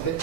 hace.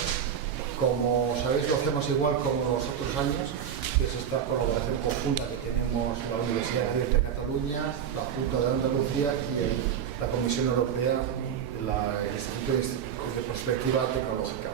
Como sabéis, lo hacemos igual como los otros años, que es esta colaboración conjunta que tenemos la Universidad de Cataluña, la Junta de Andalucía y la Comisión Europea, el Instituto de Perspectiva Tecnológica.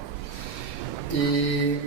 Y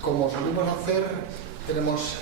como solemos hacer, tenemos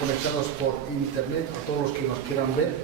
conectados por internet a todos los que nos quieran ver,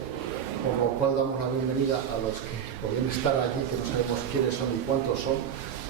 por lo cual damos la bienvenida a los que podrían estar allí, que no sabemos quiénes son y cuántos son,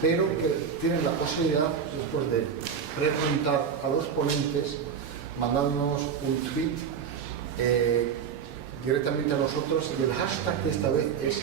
pero que tienen la posibilidad, después de preguntar a los ponentes, mandándonos un tweet directamente a nosotros, y el hashtag de esta vez es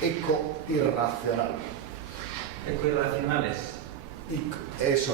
ecoirracional. Ecoirracionales.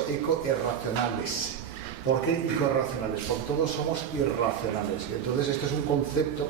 Ecoirracionales. ¿Por qué ecoirracionales? Porque todos somos irracionales. Entonces, este es un concepto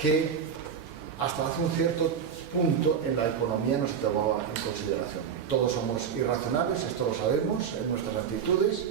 que hasta hace un cierto punto en la economía no se tomaba en consideración. Todos somos irracionales, esto lo sabemos, en nuestras actitudes.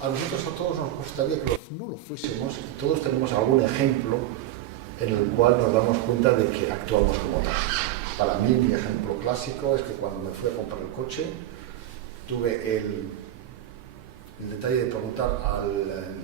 A nosotros a todos nos gustaría que no lo fuésemos, y todos tenemos algún ejemplo en el cual nos damos cuenta de que actuamos como tal. Para mí, mi ejemplo clásico es que cuando me fui a comprar el coche, tuve el detalle de preguntar al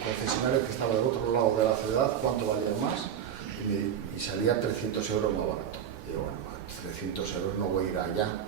concesionario que estaba del otro lado de la ciudad cuánto valía más, y salía 300 euros más barato. Y digo, bueno, 300 euros no voy a ir allá.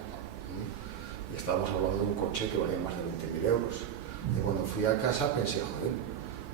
Y estábamos hablando de un coche que valía más de 20.000 euros. Y cuando fui a casa pensé, joder,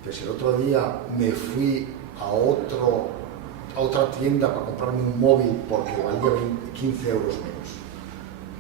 que si el otro día me fui a otra tienda para comprarme un móvil porque valía 15 euros menos,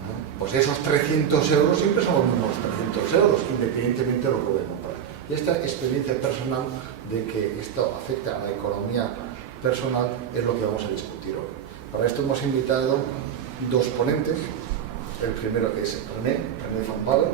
¿no? Pues esos 300 euros siempre son los mismos 300 euros, independientemente de lo que voy a comprar. Y esta experiencia personal de que esto afecta a la economía personal es lo que vamos a discutir hoy. Para esto hemos invitado dos ponentes. El primero es René Van Bavel.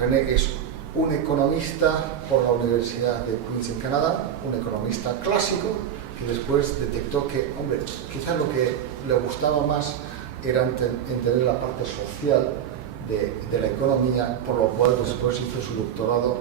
René es un economista por la Universidad de Queens en Canadá, un economista clásico que después detectó que, hombre, quizás lo que le gustaba más era entender la parte social de la economía, por lo cual después hizo su doctorado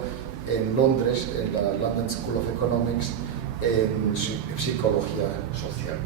en Londres, en la London School of Economics, en psicología social,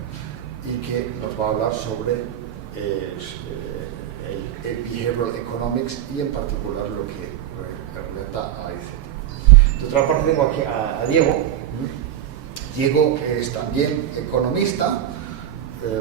y que nos va a hablar sobre el behavioral economics y en particular lo que representa a ICT. De otra parte tengo aquí a Diego. Diego es también economista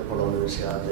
por la Universidad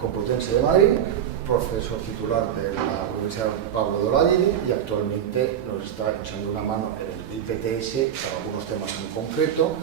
Complutense de Madrid, profesor titular de la Universidad Pablo de Olavide, y actualmente nos está echando una mano en el IPTS para algunos temas en concreto,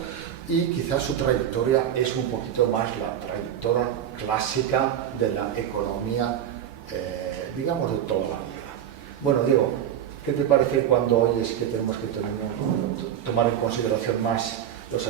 y quizás su trayectoria es un poquito más la trayectoria clásica de la economía, digamos, de toda la vida. Bueno, Diego, ¿qué te parece cuando oyes que tenemos que tomar en consideración más los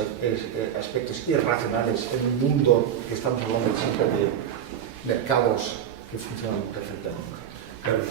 aspectos irracionales en un mundo que estamos hablando siempre de mercados que funcionan perfectamente? Claro.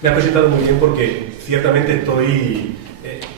Me ha presentado muy bien porque ciertamente estoy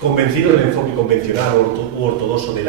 convencido del enfoque convencional u ortodoxo del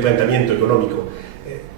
planteamiento económico.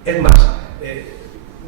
Es más,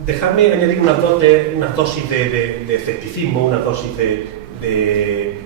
dejadme añadir una dosis de escepticismo, una dosis de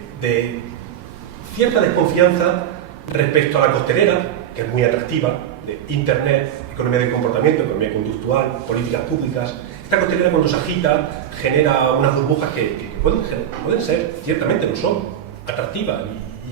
cierta desconfianza respecto a la costelera, que es muy atractiva, de Internet, economía del comportamiento, economía conductual, políticas públicas. Esta costelera, cuando se agita, genera unas burbujas que pueden ser, ciertamente lo son, atractivas,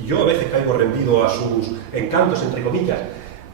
y yo a veces caigo rendido a sus encantos, entre comillas.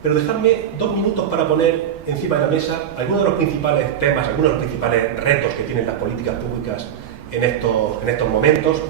Pero dejadme 2 minutos para poner encima de la mesa algunos de los principales temas, algunos de los principales retos que tienen las políticas públicas en estos momentos,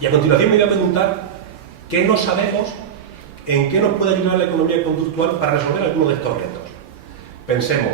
y a continuación me voy a preguntar qué no sabemos, en qué nos puede ayudar la economía conductual para resolver algunos de estos retos. Pensemos: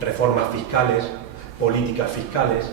reformas fiscales, políticas fiscales,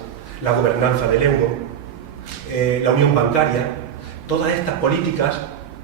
la gobernanza del euro, la unión bancaria. Todas estas políticas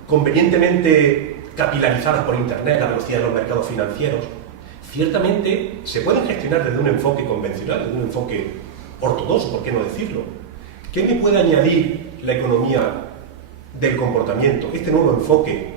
convenientemente capilarizadas por Internet, la velocidad de los mercados financieros, ciertamente se pueden gestionar desde un enfoque convencional, desde un enfoque ortodoxo, ¿por qué no decirlo? ¿Qué me puede añadir la economía del comportamiento, este nuevo enfoque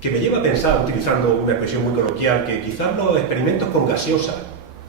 que me lleva a pensar, utilizando una expresión muy coloquial, que quizás los experimentos con gaseosa,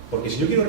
porque si yo quiero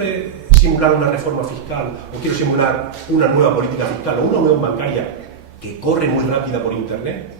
simular una reforma fiscal o quiero simular una nueva política fiscal o una unión bancaria que corre muy rápida por Internet,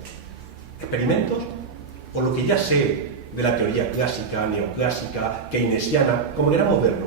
experimentos o lo que ya sé de la teoría clásica, neoclásica, keynesiana, como queramos verlo.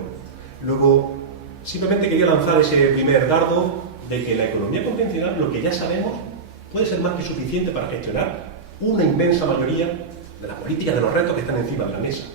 Luego, simplemente quería lanzar ese primer dardo de que la economía convencional, lo que ya sabemos, puede ser más que suficiente para gestionar una inmensa mayoría de las políticas, de los retos que están encima de la mesa.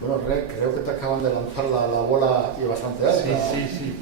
Bueno, creo que te acaban de lanzar la bola y bastante alta. Sí.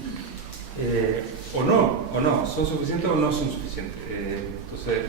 O no, ¿son suficientes o no son suficientes? Entonces,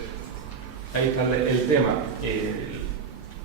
ahí está el tema.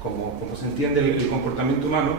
Como se entiende el comportamiento humano,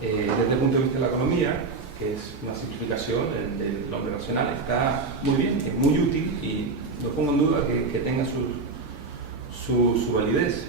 desde el punto de vista de la economía, que es una simplificación del hombre racional, está muy bien, es muy útil y no pongo en duda que tenga su validez,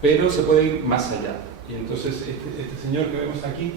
pero se puede ir más allá. Y entonces este señor que vemos aquí,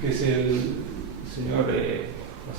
que es la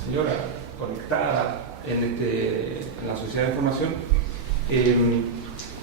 señora conectada en la sociedad de información,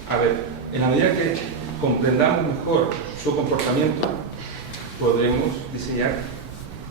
a ver, en la medida que comprendamos mejor su comportamiento, podremos diseñar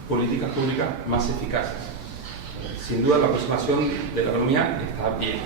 políticas públicas más eficaces. Sin duda la aproximación de la economía está bien,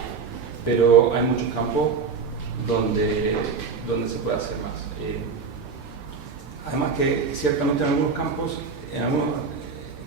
pero hay muchos campos donde se puede hacer más. Además que ciertamente en algunos campos, en algunos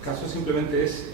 casos simplemente es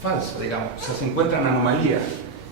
falsa, digamos, o sea, se encuentran anomalías.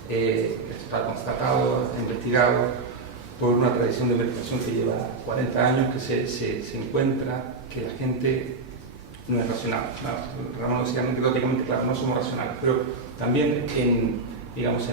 Está constatado, investigado por una tradición de investigación que lleva 40 años, que se encuentra que la gente no es racional. Ramón decía anecdóticamente, claro, no somos racionales, pero también en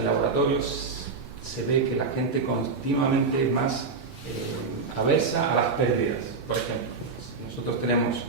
laboratorios se ve que la gente continuamente es más aversa a las pérdidas. Por ejemplo, nosotros tenemos,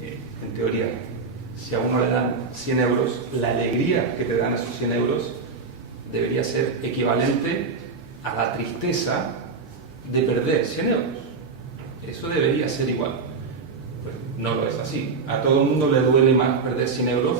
en teoría, si a uno le dan 100 euros, la alegría que te dan esos 100 euros debería ser equivalente a la tristeza de perder 100 euros. Eso debería ser igual. Pues no lo es así. A todo el mundo le duele más perder 100 euros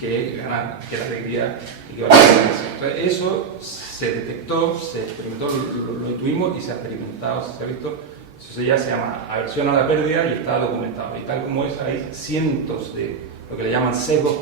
que ganar, que la alegría equivalente a eso. Entonces, eso se detectó, se experimentó, lo intuimos y se ha experimentado, se ha visto. Eso ya se llama aversión a la pérdida y está documentado. Y tal como es, hay cientos de lo que le llaman sesgos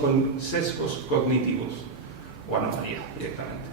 cognitivos o anomalías directamente.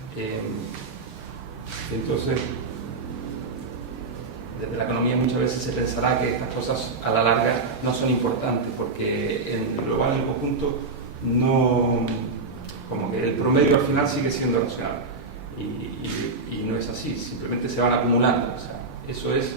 Entonces, desde la economía muchas veces se pensará que estas cosas a la larga no son importantes porque en el global, en el conjunto, no, como que el promedio al final sigue siendo racional y no es así, simplemente se van acumulando. O sea, eso es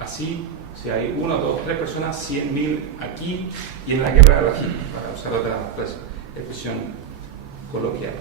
así. Si hay 1, 2, 3 personas, 100.000 aquí y en la guerra de la China, para usar otra expresión coloquial.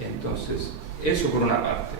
Entonces, eso por una parte.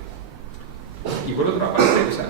Y por otra parte, o sea,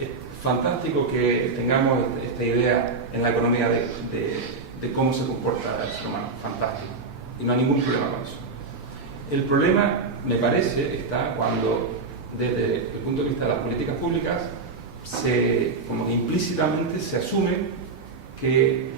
es fantástico que tengamos esta idea en la economía de cómo se comporta el ser humano, fantástico. Y no hay ningún problema con eso. El problema, me parece, está cuando, desde el punto de vista de las políticas públicas, como que implícitamente se asume que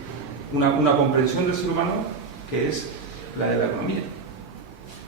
una comprensión del ser humano que es la de la economía.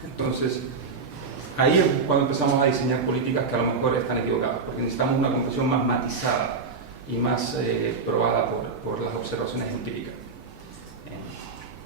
Entonces, ahí es cuando empezamos a diseñar políticas que a lo mejor están equivocadas, porque necesitamos una comprensión más matizada y más probada por las observaciones empíricas.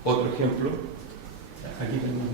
Otro ejemplo, aquí tenemos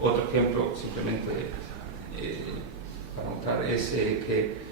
otro ejemplo, simplemente para mostrar, es que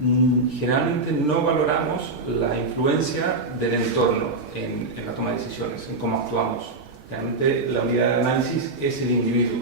generalmente no valoramos la influencia del entorno en la toma de decisiones, en cómo actuamos. Realmente la unidad de análisis es el individuo.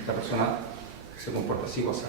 Esta persona se comporta así o así.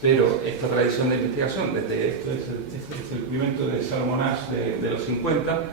Pero esta tradición de investigación, desde esto es el descubrimiento de Salomon Asch de los 50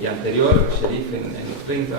y anterior, Sherif en los 30,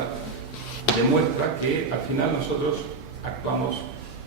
demuestra que al final nosotros actuamos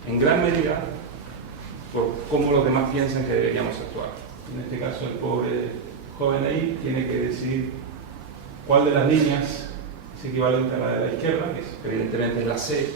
en gran medida por cómo los demás piensan que deberíamos actuar. En este caso, el pobre joven ahí tiene que decidir cuál de las líneas es equivalente a la de la izquierda, que evidentemente es la C,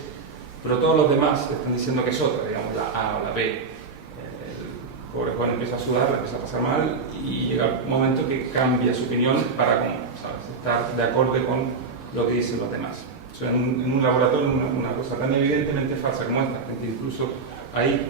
pero todos los demás están diciendo que es otra, digamos la A o la B. El pobre joven empieza a sudar, empieza a pasar mal y llega un momento que cambia su opinión para estar de acuerdo con lo que dicen los demás. O sea, en un laboratorio, una cosa tan evidentemente falsa como esta, gente incluso ahí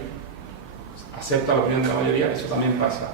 acepta la opinión de la mayoría, eso también pasa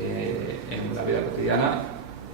en la vida cotidiana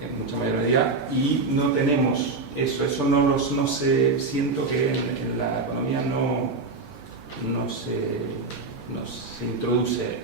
en mucha mayor medida y no tenemos eso no se, siento que en la economía no se introduce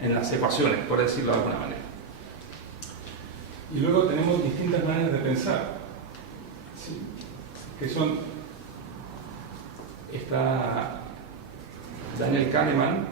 en las ecuaciones, por decirlo de alguna manera. Y luego tenemos distintas maneras de pensar. Sí. que son, está Daniel Kahneman,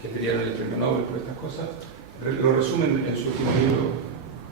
que le dieron el premio Nobel por estas cosas, lo resumen en su último libro,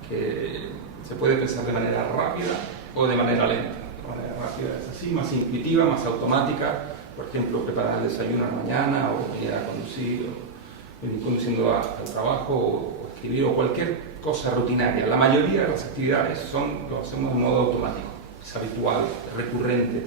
que se puede pensar de manera rápida o de manera lenta. De manera rápida es así, más intuitiva, más automática, por ejemplo, preparar el desayuno a la mañana, o venir a conducir, o venir conduciendo al trabajo, o escribir, o cualquier cosa rutinaria. La mayoría de las actividades lo hacemos de modo automático, es habitual, es recurrente.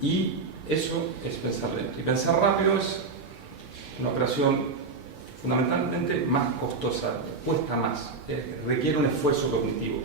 Y eso es pensar lento. Y pensar rápido es una operación fundamentalmente más costosa, cuesta más, requiere un esfuerzo cognitivo,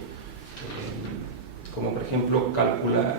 como por ejemplo calcular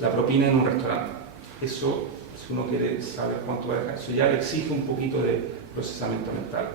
la propina en un restaurante. Eso, si uno quiere saber cuánto va a dejar, eso ya le exige un poquito de procesamiento mental.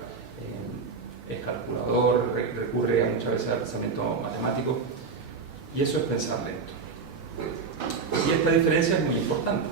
Es calculador, recurre muchas veces al pensamiento matemático, y eso es pensar lento. Y esta diferencia es muy importante,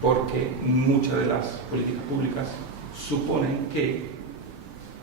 porque muchas de las políticas públicas suponen que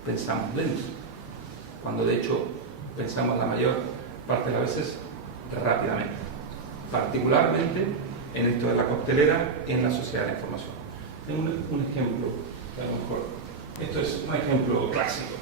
pensamos lento, cuando de hecho pensamos la mayor parte de las veces rápidamente, particularmente en esto de la coctelera en la sociedad de la información. Tengo un ejemplo, que a lo mejor, esto es un ejemplo clásico.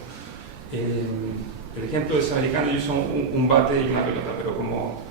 El ejemplo es americano, yo uso un bate y una pelota, pero como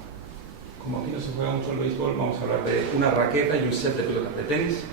aquí no se juega mucho el béisbol, vamos a hablar de una raqueta y un set de pelotas de tenis.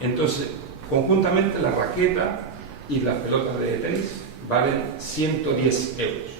Entonces, conjuntamente la raqueta y las pelotas de tenis valen 110 euros.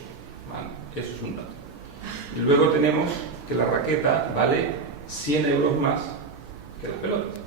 ¿Vale? Eso es un dato. Y luego tenemos que la raqueta vale 100 euros más que las pelotas.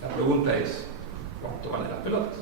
La pregunta es, ¿cuánto valen las pelotas?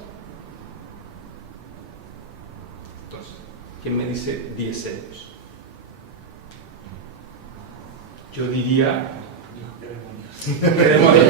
Entonces, ¿quién me dice 10 euros? Yo diría... ¡Qué demonios!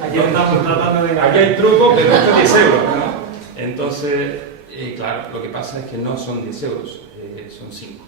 Aquí estamos tratando de... Aquí hay truco, pero esto es 10 euros, ¿no? Entonces, claro, lo que pasa es que no son 10 euros, son 5.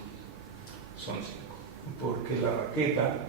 Son 5. Porque la raqueta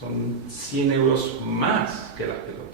son 100 euros más que las pelotas.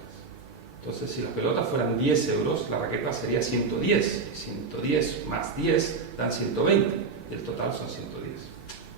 Entonces, si las pelotas fueran 10 euros, la raqueta sería 110. 110 más 10 dan 120. Y el total son 110.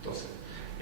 Entonces,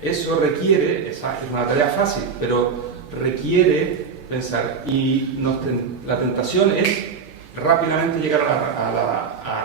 eso requiere, es una tarea fácil, pero requiere pensar. Y la tentación es rápidamente llegar a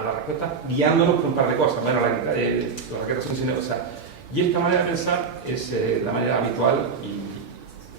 la raqueta guiándonos por un par de cosas. Bueno, las raquetas son 100 euros. O sea, y esta manera de pensar es la manera habitual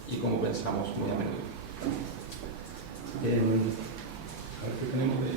y como pensamos muy a menudo. A ver qué tenemos de...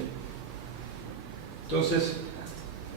Entonces,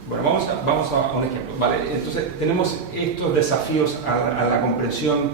bueno, vamos a un ejemplo. Vale, entonces tenemos estos desafíos a la comprensión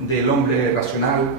del hombre racional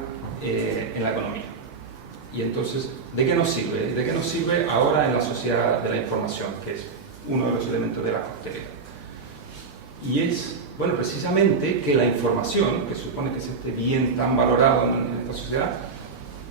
en la economía. Y entonces, ¿de qué nos sirve? ¿De qué nos sirve ahora en la sociedad de la información, que es uno de los elementos de la coctelera? Y es, bueno, precisamente que la información, que supone que es este bien tan valorado en esta sociedad,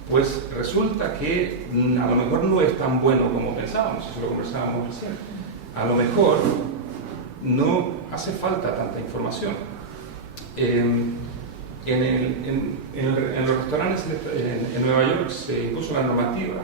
pues resulta que a lo mejor no es tan bueno como pensábamos, eso lo conversábamos recién. A lo mejor no hace falta tanta información. En los restaurantes en Nueva York se impuso la normativa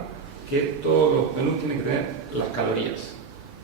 que todos los menús tienen que tener las calorías.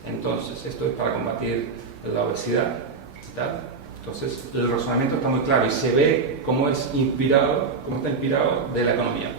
Entonces, esto es para combatir la obesidad y tal. Entonces, el razonamiento está muy claro y se ve cómo está inspirado de la economía.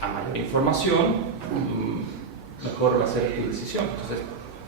A mayor información, mejor va a ser tu decisión. Entonces,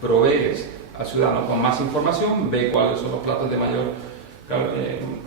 provees al ciudadano con más información, ve cuáles son los platos de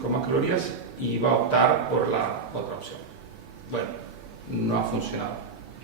con más calorías y va a optar por la otra opción. Bueno, no ha funcionado.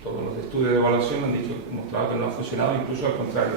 Todos los estudios de evaluación han mostrado que no ha funcionado, incluso al contrario.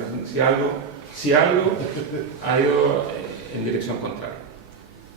Si algo ha ido en dirección contraria.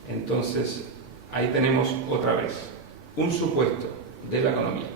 Entonces, ahí tenemos otra vez un supuesto de la economía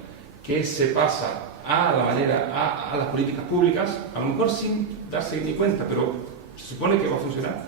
que se pasa a las políticas públicas, a lo mejor sin darse ni cuenta, pero se supone que va a funcionar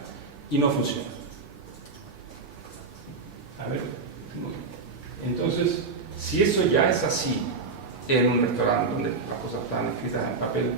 y no funciona. A ver, entonces, si eso ya es así en un restaurante donde las cosas están escritas en papel,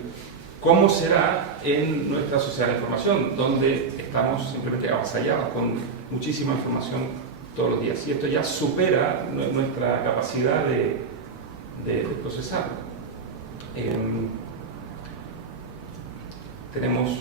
¿cómo será en nuestra sociedad de información, donde estamos simplemente avasallados con muchísima información todos los días? Y esto ya supera nuestra capacidad de procesarlo. Tenemos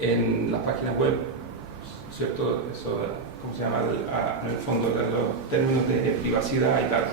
en las páginas web es cierto? Eso, ¿cómo se llama? En el fondo, los términos de privacidad y tal.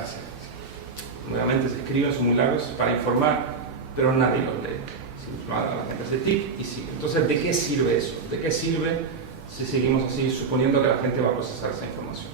Nuevamente se escriben, son muy largos para informar, pero nadie los lee. Simplemente la gente hace tic y sigue. Entonces, ¿de qué sirve eso? ¿De qué sirve si seguimos así, suponiendo que la gente va a procesar esa información?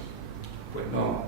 Pues no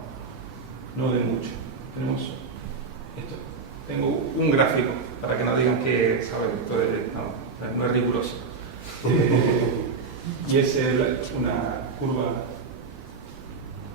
de mucho. Tenemos esto. Tengo un gráfico para que no digan que, ¿saben? Esto no es riguroso. Y es una curva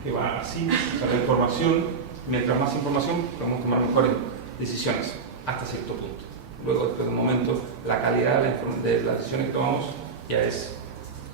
que va así, o sea, la información. Mientras más información, podemos tomar mejores decisiones, hasta cierto punto. Luego, después de un momento, la calidad de las decisiones que tomamos ya es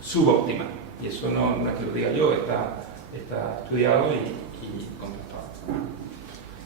subóptima. Y eso no es que lo diga yo, está estudiado y contrastado.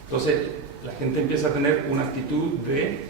Entonces, la gente empieza a tener una actitud de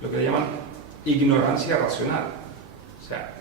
lo que le llaman ignorancia racional. O sea,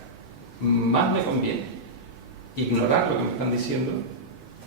más me conviene ignorar lo que me están diciendo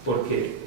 porque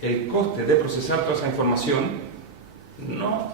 el coste de procesar toda esa información no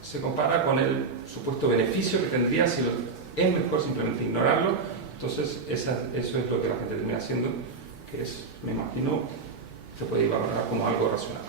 se compara con el supuesto beneficio que tendría si es mejor simplemente ignorarlo. Entonces eso es lo que la gente termina haciendo, que es, me imagino, se puede valorar como algo racional.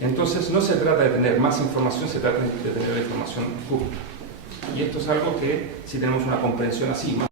Entonces no se trata de tener más información, se trata de tener la información justa. Y esto es algo que si tenemos una comprensión así, más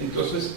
entonces,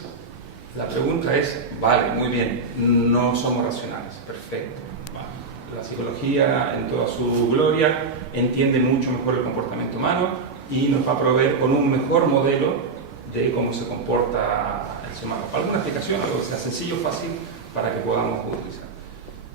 la pregunta es, vale, muy bien, no somos racionales, perfecto. Vale. La psicología en toda su gloria entiende mucho mejor el comportamiento humano y nos va a proveer con un mejor modelo de cómo se comporta el ser humano. ¿Alguna explicación, algo que sea sencillo, fácil, para que podamos utilizar?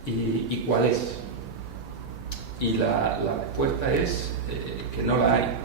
¿Y cuál es? Y la respuesta es que no la hay.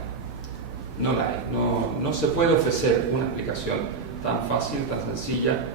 No la hay. No se puede ofrecer una explicación tan fácil, tan sencilla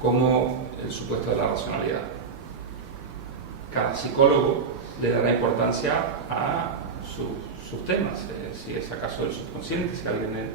como el supuesto de la racionalidad. Cada psicólogo le dará importancia a sus temas. Si es acaso el subconsciente, si alguien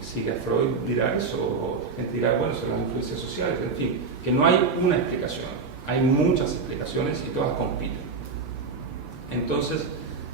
sigue a Freud dirá eso, o gente dirá, bueno, son las influencias sociales, en fin, que no hay una explicación, hay muchas explicaciones y todas compiten. Entonces,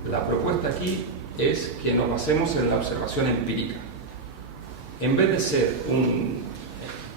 la propuesta aquí es que nos basemos en la observación empírica. En vez de ser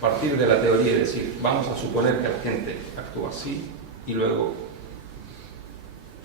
partir de la teoría y decir, vamos a suponer que la gente actúa así y luego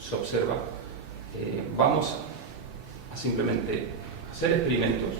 se observa, vamos a simplemente hacer experimentos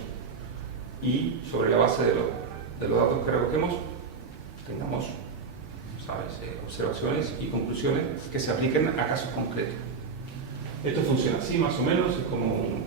y sobre la base de los datos que recogemos tengamos, ¿sabes?, observaciones y conclusiones que se apliquen a casos concretos. Esto funciona así más o menos, es como un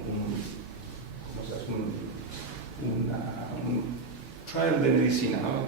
trial de medicina, ¿no?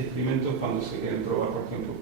Experimentos cuando se quieren probar, por ejemplo,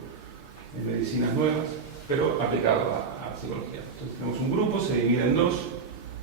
en medicinas nuevas, pero aplicado a psicología. Entonces tenemos un grupo, se divide en dos,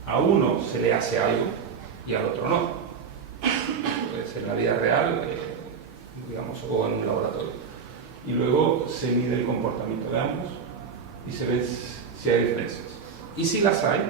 a uno se le hace algo y al otro no. Puede ser en la vida real, digamos, o en un laboratorio. Y luego se mide el comportamiento de ambos y se ve si hay diferencias. Y si las hay,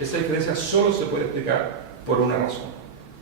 esa diferencia solo se puede explicar por una razón,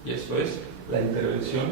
y esto es la intervención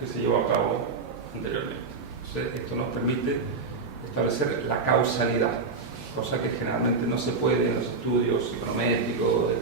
que se llevó a cabo anteriormente. Entonces, esto nos permite establecer la causalidad, cosa que generalmente no se puede en los estudios psiconométricos,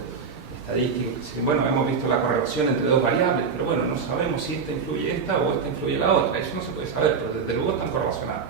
estadísticos. Bueno, hemos visto la correlación entre dos variables, pero bueno, no sabemos si esta influye esta o esta influye la otra. Eso no se puede saber, pero desde luego están correlacionadas,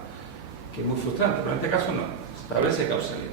que es muy frustrante, pero en este caso no, se establece causalidad.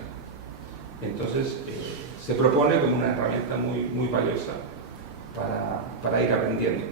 Entonces, se propone como una herramienta muy valiosa para ir aprendiendo.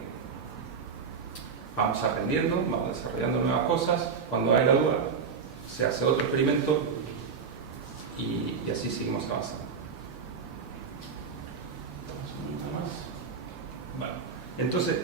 Vamos aprendiendo, vamos desarrollando nuevas cosas. Cuando hay la duda, se hace otro experimento y así seguimos avanzando. Vale. Entonces,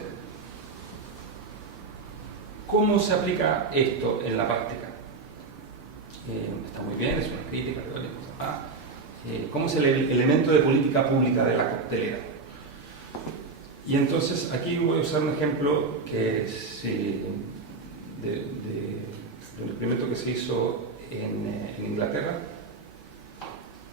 ¿cómo se aplica esto en la práctica? Está muy bien, es una crítica, ¿cómo es el elemento de política pública de la coctelera? Y entonces aquí voy a usar un ejemplo que es de un experimento que se hizo en Inglaterra.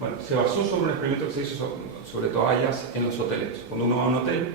Bueno, se basó sobre un experimento que se hizo sobre toallas en los hoteles. Cuando uno va a un hotel,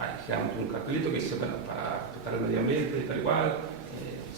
hay generalmente un cartelito que dice, bueno, para respetar el medio ambiente y tal igual,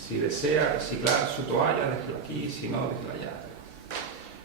Si desea reciclar su toalla, déjela aquí, si no, déjela allá.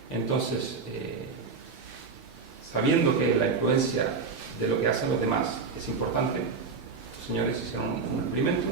Entonces, sabiendo que la influencia de lo que hacen los demás es importante, los señores hicieron un experimento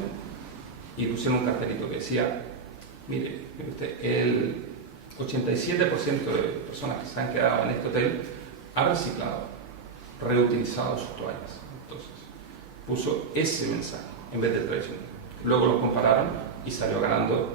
y pusieron un cartelito que decía, mire usted, el 87% de personas que se han quedado en este hotel han reciclado, reutilizado sus toallas. Entonces, puso ese mensaje en vez del tradicional. Luego lo compararon y salió ganando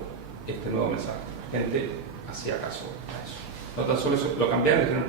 este nuevo mensaje. La gente hacía caso a eso. No tan solo eso, lo cambiaron y dijeron,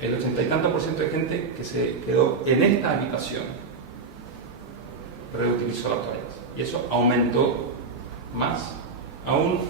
el 80 y tanto % de gente que se quedó en esta habitación reutilizó las toallas. Y eso aumentó más aún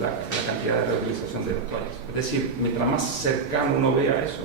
la cantidad de reutilización de las toallas. Es decir, mientras más cercano uno vea eso,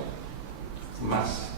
más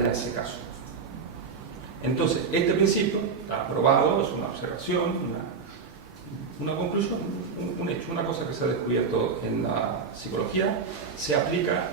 le hace caso. Entonces, este principio está aprobado, es una observación, una conclusión, un hecho, una cosa que se ha descubierto en la psicología, se aplica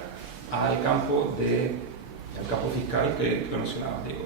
al campo fiscal que lo mencionaba. Digo,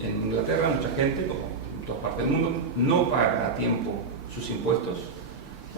en Inglaterra mucha gente, como en todas partes del mundo, no paga a tiempo sus impuestos,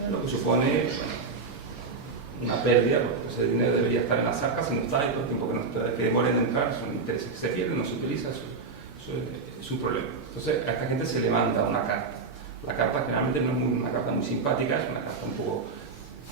lo que supone una pérdida, porque ese dinero debería estar en las arcas y no está, y todo el tiempo que demora en entrar son intereses que se pierden, no se utiliza, eso es un problema. Entonces a esta gente se le manda una carta. La carta generalmente no es una carta muy simpática, es una carta un poco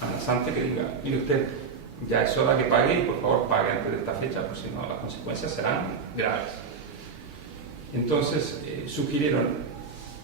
amenazante que diga, mire usted, ya es hora que pague y por favor pague antes de esta fecha, porque si no las consecuencias serán graves. Entonces sugirieron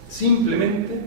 simplemente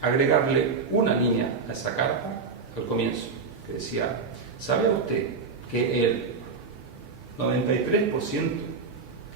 agregarle una línea a esa carta al comienzo, que decía, ¿sabe usted que el 93%,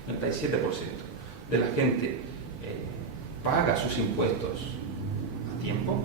97% de la gente paga sus impuestos a tiempo?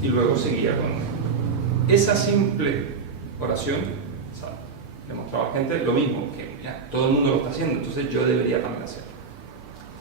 Y luego seguía con esa simple oración, o sea, demostraba a la gente lo mismo, que ya, todo el mundo lo está haciendo, entonces yo debería también hacerlo.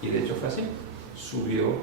Y de hecho fue así, subió,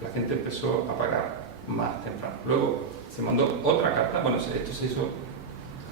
la gente empezó a pagar más temprano. Luego se mandó otra carta, bueno, esto se hizo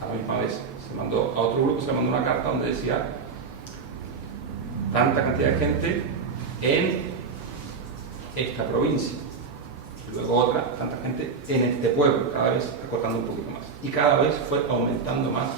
a la misma vez, se mandó a otro grupo, se mandó una carta donde decía tanta cantidad de gente en esta provincia, y luego otra, tanta gente en este pueblo, cada vez acortando un poquito más, y cada vez fue aumentando más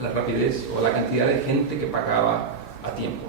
la rapidez o la cantidad de gente que pagaba a tiempo.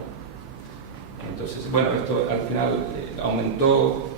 Entonces, bueno, esto al final aumentó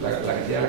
la cantidad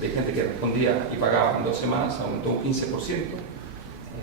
de gente que respondía y pagaba en 2 semanas, aumentó un 15%,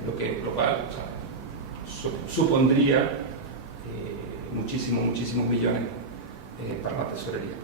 lo cual, o sea, supondría muchísimos millones para la tesorería.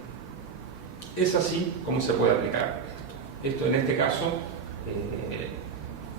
Es así como se puede aplicar esto. Esto en este caso,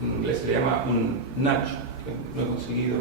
en inglés se le llama un nudge, que no he conseguido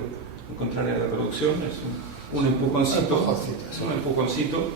encontrar en la traducción, es un empujoncito. Es un empujoncito.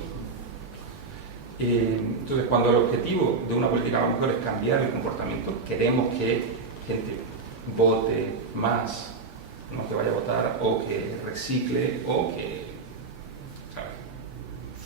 Entonces, cuando el objetivo de una política a lo mejor es cambiar el comportamiento, queremos que gente vote más, no que vaya a votar, o que recicle, o que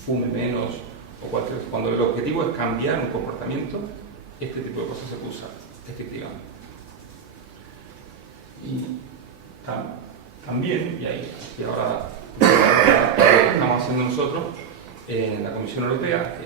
fume menos, o cualquier. Cuando el objetivo es cambiar un comportamiento, este tipo de cosas se usa efectivamente. Y también, y ahora lo que estamos haciendo nosotros en la Comisión Europea,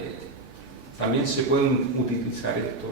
también se pueden utilizar estos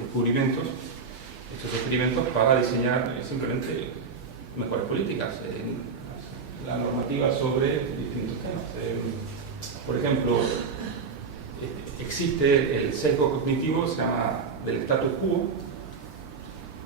descubrimientos, estos experimentos para diseñar simplemente mejores políticas en la normativa sobre distintos temas. Por ejemplo, existe el sesgo cognitivo, se llama del status quo,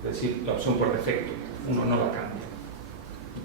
es decir, la opción por defecto, uno no la cambia.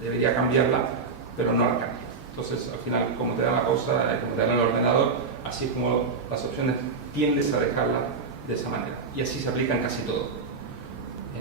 Debería cambiarla, pero no la cambia. Entonces, al final, como te da la cosa, como te da el ordenador, así es como las opciones tiendes a dejarla de esa manera. Y así se aplica en casi todo.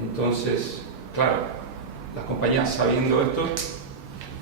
Entonces, claro, las compañías sabiendo esto,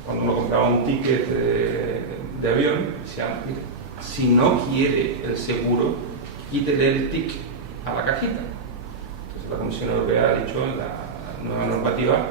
cuando uno compraba un ticket de avión, decían, mire, si no quiere el seguro, quítele el ticket a la cajita. Entonces la Comisión Europea ha dicho en la nueva normativa,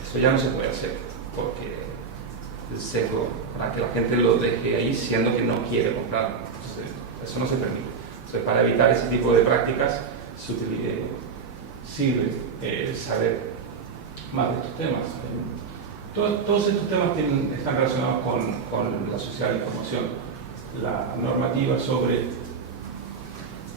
eso ya no se puede hacer, porque el sesgo para que la gente lo deje ahí siendo que no quiere comprarlo. Entonces, eso no se permite. Entonces, para evitar ese tipo de prácticas sirve saber más de estos temas. Todos estos temas están relacionados con la sociedad de información. la normativa sobre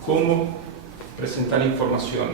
cómo presentar información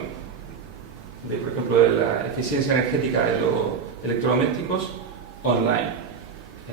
de, por ejemplo, de la eficiencia energética de los electrodomésticos online.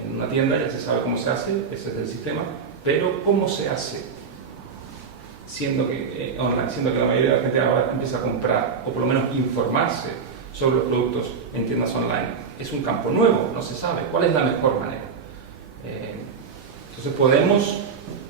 En una tienda ya se sabe cómo se hace, ese es el sistema, pero cómo se hace, siendo que online, siendo que la mayoría de la gente ahora empieza a comprar, o por lo menos informarse sobre los productos en tiendas online. Es un campo nuevo, no se sabe cuál es la mejor manera. Entonces podemos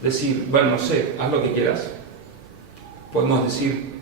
decir, bueno, no sé, haz lo que quieras. Podemos decir,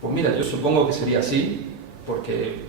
pues mira, yo supongo que sería así, porque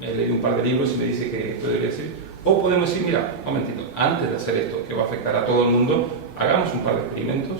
he leído un par de libros y me dice que esto debería ser. O podemos decir, mira, un momentito, antes de hacer esto, que va a afectar a todo el mundo, hagamos un par de experimentos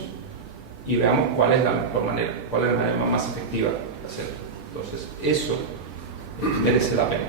y veamos cuál es la mejor manera, cuál es la manera más efectiva de hacerlo. Entonces, eso merece la pena.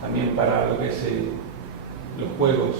También para lo que es los juegos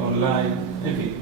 online, en fin,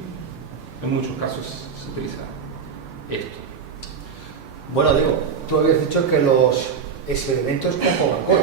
en muchos casos se utiliza esto. Bueno, digo, tú habías dicho que los experimentos con Coca-Cola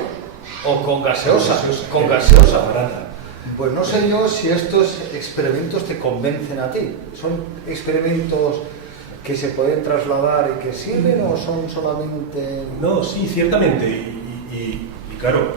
o con gaseosa barata. Pues no sé yo si estos experimentos te convencen a ti. ¿Son experimentos que se pueden trasladar y que sirven o son solamente...? No, sí, ciertamente. Y claro,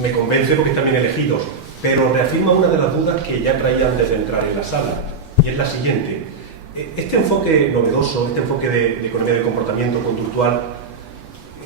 me convence porque están bien elegidos, pero reafirma una de las dudas que ya traía antes de entrar en la sala, y es la siguiente. Este enfoque novedoso, este enfoque de economía del comportamiento conductual,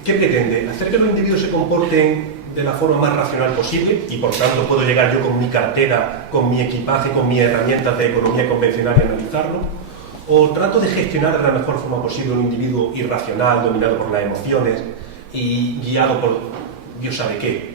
¿qué pretende? Hacer que los individuos se comporten de la forma más racional posible y por tanto puedo llegar yo con mi cartera, con mi equipaje, con mis herramientas de economía convencional y analizarlo, o trato de gestionar de la mejor forma posible un individuo irracional, dominado por las emociones y guiado por Dios sabe qué.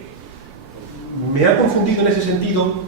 Me ha confundido en ese sentido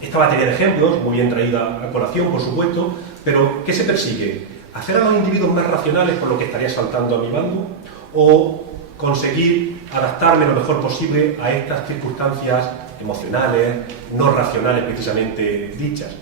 esta batería de ejemplos, muy bien traída a colación, por supuesto, pero ¿qué se persigue? ¿Hacer a los individuos más racionales, por lo que estaría saltando a mi bando? ¿O conseguir adaptarme lo mejor posible a estas circunstancias emocionales, no racionales precisamente dichas?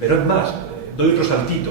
Pero es más, doy otro saltito.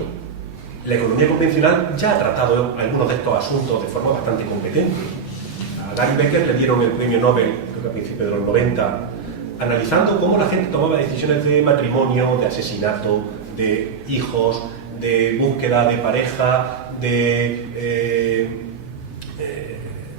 La economía convencional ya ha tratado algunos de estos asuntos de forma bastante competente. A Gary Becker le dieron el premio Nobel, creo que a principios de los 90, analizando cómo la gente tomaba decisiones de matrimonio, de asesinato, de hijos, de búsqueda de pareja, de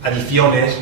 adicciones.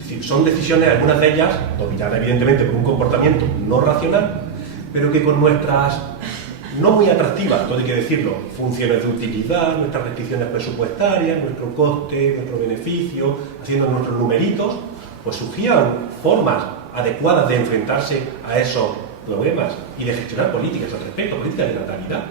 Es decir, son decisiones, algunas de ellas, dominadas evidentemente por un comportamiento no racional, pero que con nuestras, no muy atractivas, todo hay que decirlo, funciones de utilidad, nuestras restricciones presupuestarias, nuestro coste, nuestro beneficio, haciendo nuestros numeritos, pues surgían formas adecuadas de enfrentarse a esos problemas y de gestionar políticas al respecto, políticas de natalidad.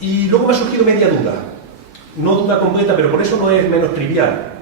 Y luego me ha surgido media duda, no duda completa, pero por eso no es menos trivial,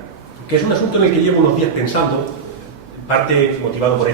que es un asunto en el que llevo unos días pensando, en parte motivado por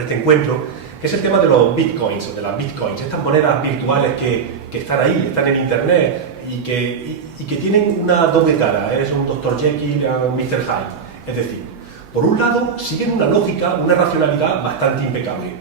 este encuentro, que es el tema de los bitcoins, o de las bitcoins, estas monedas virtuales que están ahí, están en internet y que tienen una doble cara, es un Dr. Jekyll y un Mr. Hyde. Es decir, por un lado siguen una lógica, una racionalidad bastante impecable.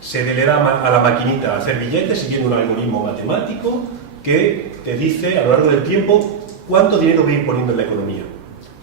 Se le da a la maquinita hacer billetes siguiendo un algoritmo matemático que te dice a lo largo del tiempo cuánto dinero va a ir poniendo en la economía.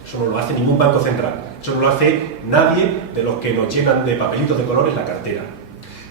Eso no lo hace ningún banco central, eso no lo hace nadie de los que nos llenan de papelitos de colores la cartera.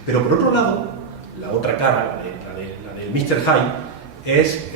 Pero por otro lado, la otra cara, la del Mr. Hyde, es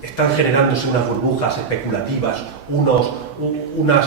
están generándose unas burbujas especulativas, unas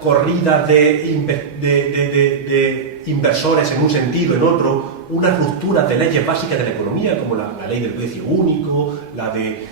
corridas de inversores en un sentido, en otro, unas rupturas de leyes básicas de la economía, como la ley del precio único, la de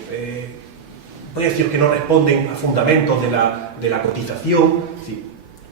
precios que no responden a fundamentos de la cotización. Es decir,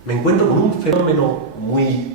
me encuentro con un fenómeno muy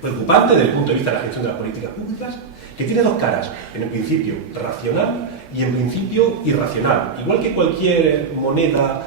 preocupante desde el punto de vista de la gestión de las políticas públicas, que tiene dos caras, en el principio racional y en principio irracional, igual que cualquier moneda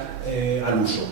al uso.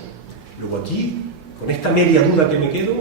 Luego aquí, con esta media duda que me quedo,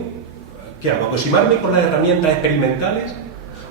¿qué hago? ¿Aproximarme con las herramientas experimentales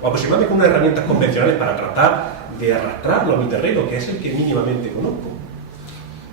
o aproximarme con unas herramientas convencionales para tratar de arrastrarlo a mi terreno, que es el que mínimamente conozco?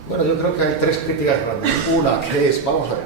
Bueno, yo creo que hay tres críticas grandes. Una, que es, vamos a ver,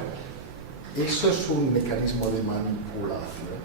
eso es un mecanismo de manipulación,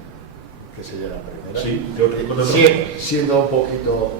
que sería la primera. Sí, siendo un poquito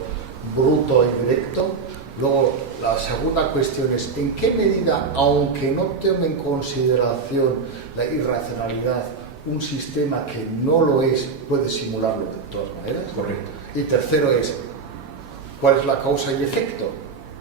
bruto y directo. Luego, la segunda cuestión es, ¿en qué medida, aunque no tome en consideración la irracionalidad un sistema que no lo es puede simularlo de todas maneras. Correcto. Y tercero es, ¿cuál es la causa y efecto?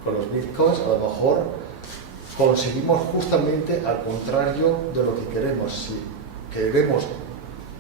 Con los bitcoins a lo mejor conseguimos justamente al contrario de lo que queremos. Si queremos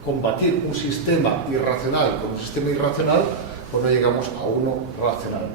combatir un sistema irracional con un sistema irracional, pues no llegamos a uno racional.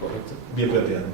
¿Correcto? Bien planteado.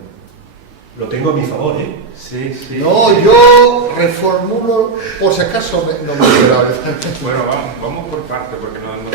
Lo tengo a mi favor, ¿eh? Sí, sí. No, yo reformulo, por si acaso no me esperaba. Bueno, vamos por partes, porque no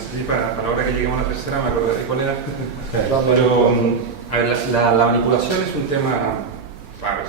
sé si para la hora que lleguemos a la tercera me acordaré cuál era. Pero, a ver, la manipulación es un tema, claro, es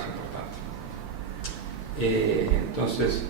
importante. Entonces,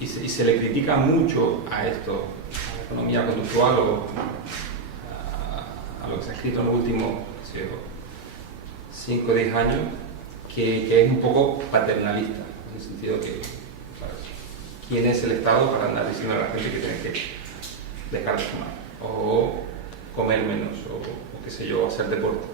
y se le critica mucho a esto, a la economía conductual o a lo que se ha escrito en los últimos 5 o 10 años, que es un poco paternalista, en el sentido que, ¿sabes? ¿Quién es el Estado para andar diciendo a la gente que tiene que dejar de fumar? O comer menos, o qué sé yo, hacer deporte.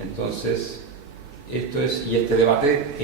Entonces, este debate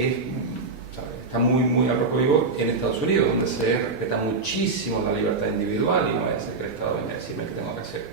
está muy, muy al rojo vivo en Estados Unidos, donde se respeta muchísimo la libertad individual y no vaya a ser que el Estado venga a decirme qué tengo que hacer.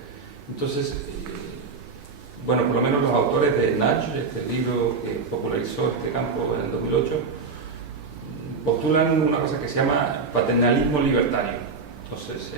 Entonces, bueno, por lo menos los autores de Nudge, este libro que popularizó este campo en el 2008, postulan una cosa que se llama paternalismo libertario. Entonces,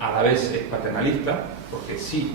a la vez es paternalista, porque sí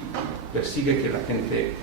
persigue que la gente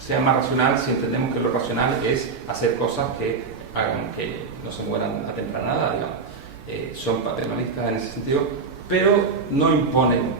sea más racional, si entendemos que lo racional es hacer cosas que hagan que no se mueran a temprana edad, digamos. Son paternalistas en ese sentido, pero no imponen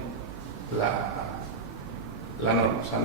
la norma, o sea,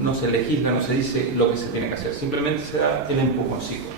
no se legisla, no se dice lo que se tiene que hacer, simplemente se da el empujoncito.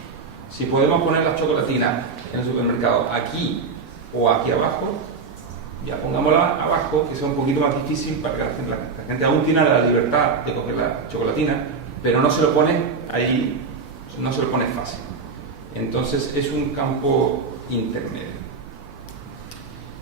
Si podemos poner las chocolatinas en el supermercado aquí o aquí abajo, ya pongámosla abajo, que sea un poquito más difícil para que la gente aún tiene la libertad de coger la chocolatina, pero no se lo pone ahí, no se lo pone fácil. Entonces es un campo intermedio.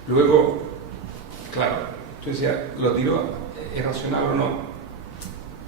Luego, claro, tú decías, ¿lo tiro es racional o no?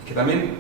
Es que también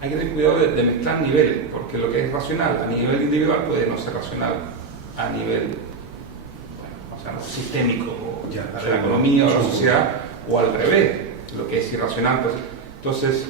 hay que tener cuidado de mezclar niveles, porque lo que es racional a nivel individual puede no ser racional a nivel, bueno, o sea, sistémico, o de la economía o de la sociedad, o al revés, lo que es irracional. Entonces,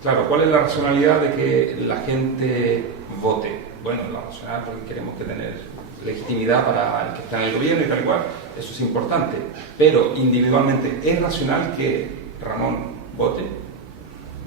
claro, ¿cuál es la racionalidad de que la gente vote? Bueno, la racional porque queremos que tener legitimidad para el que está en el gobierno y tal y cual, eso es importante, pero individualmente, ¿es racional que Ramón vote?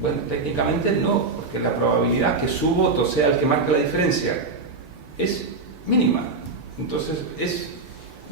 Bueno, técnicamente no, porque la probabilidad que su voto sea el que marque la diferencia es mínima. Entonces,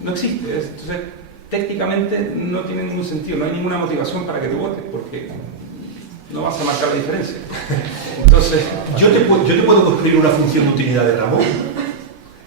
no existe. Entonces, técnicamente no tiene ningún sentido, no hay ninguna motivación para que tú votes, porque no vas a marcar la diferencia. Entonces, yo te puedo construir una función de utilidad de Ramón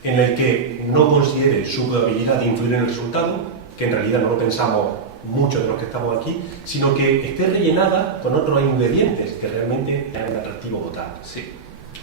en el que no considere su probabilidad de influir en el resultado, que en realidad no lo pensamos muchos de los que estamos aquí, sino que esté rellenada con otros ingredientes que realmente hagan atractivo votar. Sí.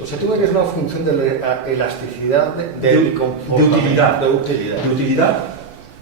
O sea, tú ves que es una función de la elasticidad de utilidad. De utilidad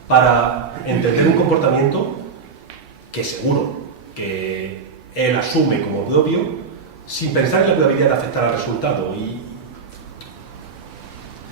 para entender un comportamiento que seguro que él asume como propio sin pensar en la probabilidad de afectar al resultado. Y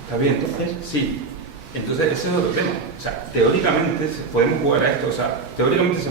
¿está bien? Entonces, sí. Entonces, ese es otro tema. O sea, teóricamente podemos jugar a esto. O sea, teóricamente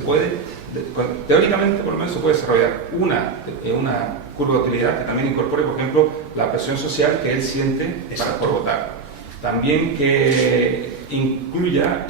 teóricamente por lo menos se puede desarrollar una curva de utilidad que también incorpore, por ejemplo, la presión social que él siente para por votar. También que incluya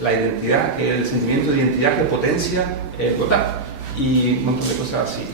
la identidad, el sentimiento de identidad que potencia el votar. Y un montón de cosas así.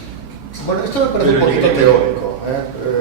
Bueno, esto me parece un poquito teórico,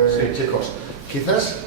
sí. Chicos. Quizás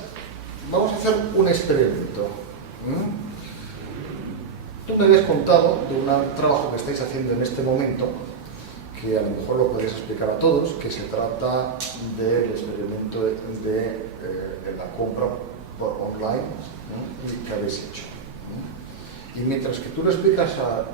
vamos a hacer un experimento. Tú me habías contado de un trabajo que estáis haciendo en este momento, que a lo mejor lo podéis explicar a todos, que se trata del experimento de la compra por online, y que habéis hecho. Y mientras que tú le explicas a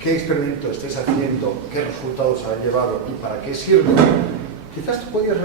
qué experimento estáis haciendo, qué resultados ha llevado y para qué sirve, quizás tú podrías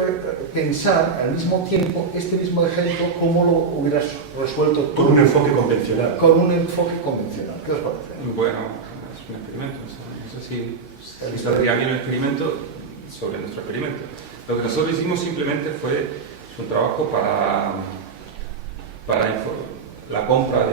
pensar al mismo tiempo este mismo ejemplo, cómo lo hubieras resuelto tú. Con un enfoque convencional. Con un enfoque convencional. ¿Qué os parece? Bueno, es un experimento. No sé si saldría bien el experimento sobre nuestro experimento. Lo que nosotros hicimos simplemente fue un trabajo para la compra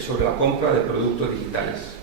sobre la compra de productos digitales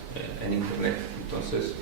en Internet. Entonces,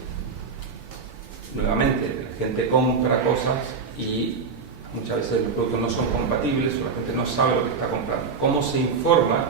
nuevamente, la gente compra cosas y muchas veces los productos no son compatibles o la gente no sabe lo que está comprando. ¿Cómo se informa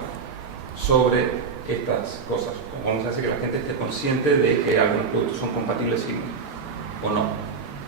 sobre estas cosas? ¿Cómo se hace que la gente esté consciente de que algunos productos son compatibles o no?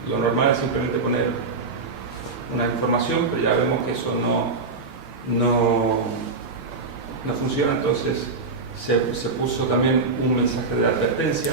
Lo normal es simplemente poner una información, pero ya vemos que eso no funciona. Entonces se puso también un mensaje de advertencia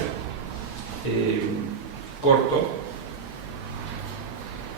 corto: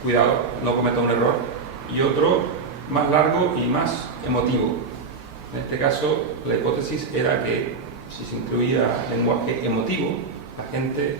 cuidado, no cometa un error, y otro más largo y más emotivo. En este caso, la hipótesis era que si se incluía lenguaje emotivo, la gente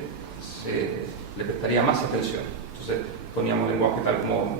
le prestaría más atención. Entonces poníamos lenguaje tal como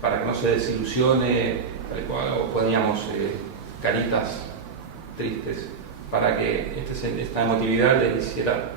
para que no se desilusione, tal cual, o poníamos caritas tristes para que esta emotividad les hiciera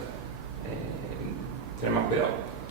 tener más cuidado.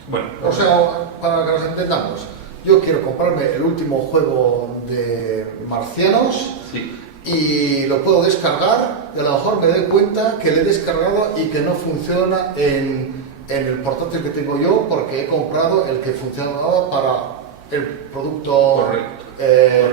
Bueno, o sea, para que nos entendamos, yo quiero comprarme el último juego de Marcianos. Sí. Y lo puedo descargar y a lo mejor me doy cuenta que le he descargado y que no funciona en el portátil que tengo yo porque he comprado el que funcionaba para el producto. Correcto.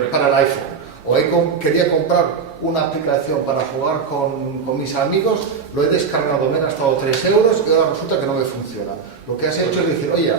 Para el iPhone. O quería comprar una aplicación para jugar con mis amigos, lo he descargado, me he gastado 3 euros y ahora resulta que no me funciona. Lo que has hecho es decir, oye,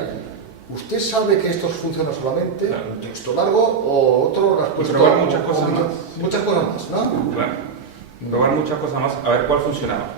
¿usted sabe que esto funciona solamente un texto largo o otro? Probar muchas cosas más. Muchas cosas más, ¿no? Claro. Probar muchas cosas más, a ver cuál funcionaba.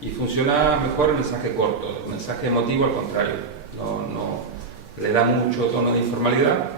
Y funciona mejor el mensaje corto. El mensaje emotivo, al contrario, no le da mucho tono de informalidad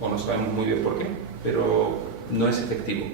o no sabemos muy bien por qué, pero no es efectivo.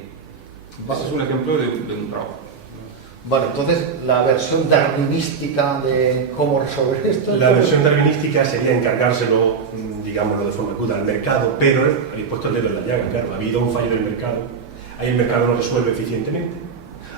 Ese es un ejemplo de un trabajo. Bueno, entonces la versión darwinística de cómo resolver esto. La versión darwinística sería encargárselo, digámoslo de forma cruda, al mercado, pero habéis puesto el dedo en la llaga, claro, ha habido un fallo en el mercado, ahí el mercado no resuelve eficientemente,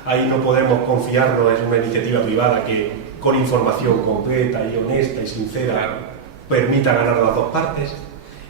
ahí no podemos confiarnos en una iniciativa privada que con información completa y honesta y sincera permita ganar a las dos partes,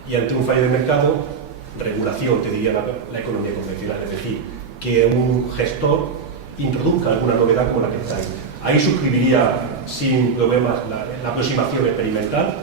y ante un fallo de mercado, regulación, te diría la economía convencional, es decir, que un gestor introduzca alguna novedad como la que está ahí. Ahí suscribiría sin problemas la aproximación experimental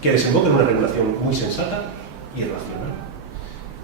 que desemboque en una regulación muy sensata y racional.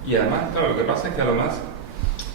Y además, claro, lo que pasa es que además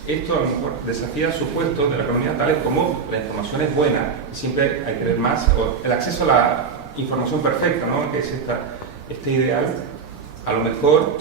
esto a lo mejor desafía supuestos de la economía tales como la información es buena, siempre hay que tener más, o el acceso a la información perfecta, ¿no? Que es este ideal, a lo mejor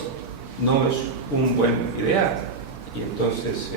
no es un buen ideal. Y entonces...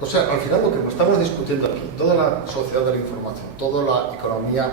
O sea, al final lo que estamos discutiendo aquí, toda la sociedad de la información, toda la economía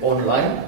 online,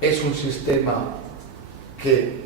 es un sistema que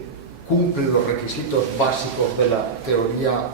cumple los requisitos básicos de la teoría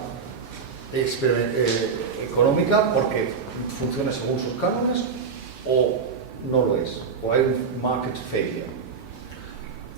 económica porque funciona según sus cánones, o no lo es, o hay un market failure.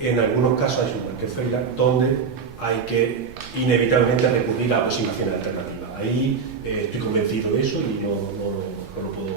En algunos casos hay un market failure donde hay que inevitablemente recurrir a aproximaciones alternativas. Ahí estoy convencido de eso y no lo puedo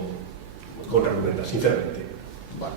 contraargumentar, sinceramente. Vale.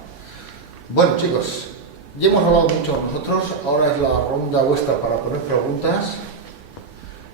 Bueno, chicos, ya hemos hablado mucho nosotros, ahora es la ronda vuestra para poner preguntas.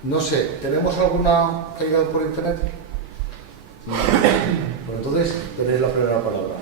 No sé, ¿tenemos alguna que ha llegado por internet? No. Bueno, entonces tenéis la primera palabra.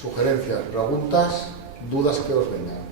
Sugerencias, preguntas, dudas que os vengan.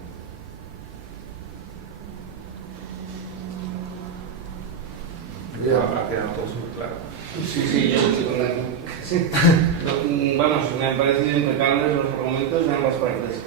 ha quedado todo súper claro. Sí, yo estoy con vamos, me han parecido impecables los argumentos de ambas partes.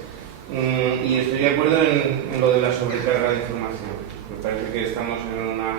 Y estoy de acuerdo en lo de la sobrecarga de información. Me parece que estamos en una,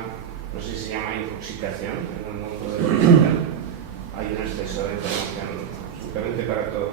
no sé si se llama intoxicación en el mundo del digital. Hay un exceso de información absolutamente para todo.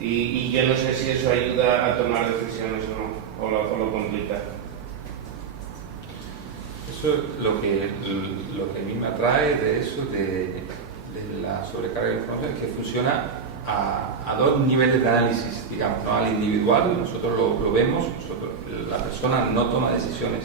Y yo no sé si eso ayuda a tomar decisiones o no, o lo complica. Eso es lo que a mí me atrae de eso, de la sobrecarga de información, es que funciona a dos niveles de análisis, digamos, ¿no? Al individual, nosotros lo vemos, la persona no toma decisiones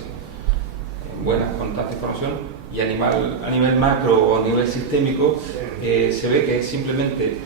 buenas con tanta información, y a nivel macro o a nivel sistémico se ve que simplemente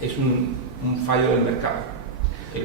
es un fallo del mercado.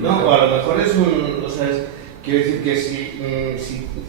No, o a lo mejor es quiero decir que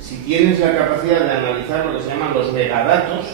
si tienes la capacidad de analizar lo que se llaman los megadatos,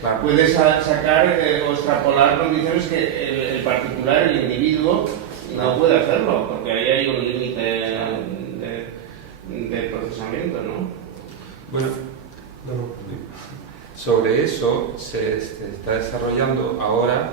Claro. puedes sacar o extrapolar condiciones que el particular, el individuo, no puede hacerlo, porque ahí hay un límite de procesamiento, ¿no? Bueno, sobre eso se está desarrollando ahora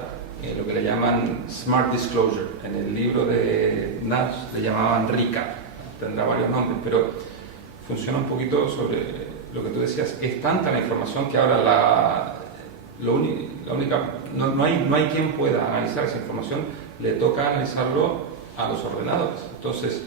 lo que le llaman Smart Disclosure. En el libro de Nash le llamaban RICA, tendrá varios nombres, pero funciona un poquito sobre lo que tú decías. Es tanta la información que ahora no hay quien pueda analizar esa información, le toca analizarlo a los ordenadores. Entonces,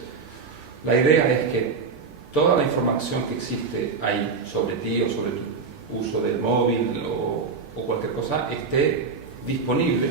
la idea es que toda la información que existe ahí sobre ti o sobre tu uso del móvil o cualquier cosa esté disponible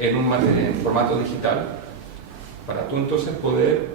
en formato digital para tú entonces poder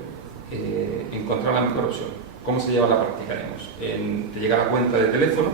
encontrar la mejor opción. ¿Cómo se lleva a la práctica? Te llega la cuenta de teléfono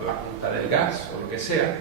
o la cuenta del gas o lo que sea,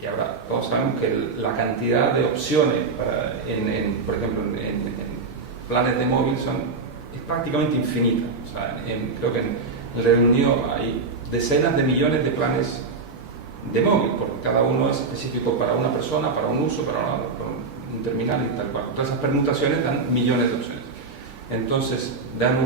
y ahora todos sabemos que la cantidad de opciones por ejemplo en planes de móvil es prácticamente infinita. O sea, creo que en el Reino Unido hay decenas de millones de planes de móvil, porque cada uno es específico para una persona, para un uso, para un terminal y tal cual. Todas esas permutaciones dan millones de opciones. Entonces dan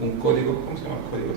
un código, ¿cómo se llama el código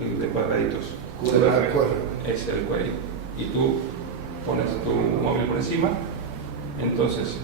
el de cuadraditos? QR. Es el QR. Y tú pones tu móvil por encima, entonces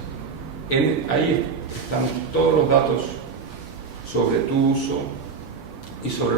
ahí están todos los datos sobre tu uso y sobre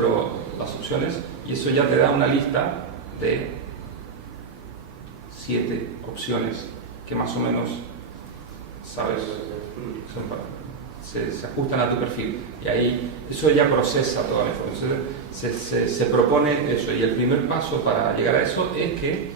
las opciones, y eso ya te da una lista de 7 opciones que más o menos sabes se ajustan a tu perfil, y ahí eso ya procesa toda la información. Se propone eso, y el primer paso para llegar a eso es que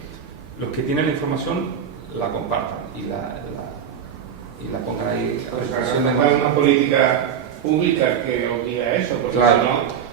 los que tienen la información la compartan y la pongan ahí a disposición de Hay una política pública que obliga a eso, porque claro. si no...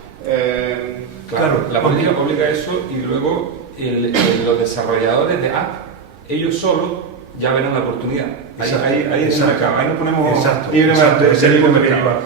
Claro, la política obliga a eso, y luego los desarrolladores de app, ellos solos ya ven una oportunidad. Ahí nos ponemos Exacto, ese es el punto que iba.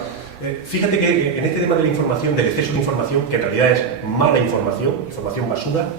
Fíjate que en este tema de la información, del exceso de información, que en realidad es mala información basura,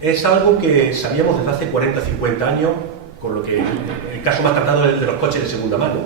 es algo que sabíamos desde hace 40, 50 años, con lo que el caso más tratado es el de los coches de segunda mano.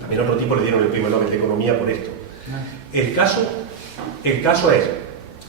También a otro tipo le dieron el premio Nobel de Economía por esto. El caso es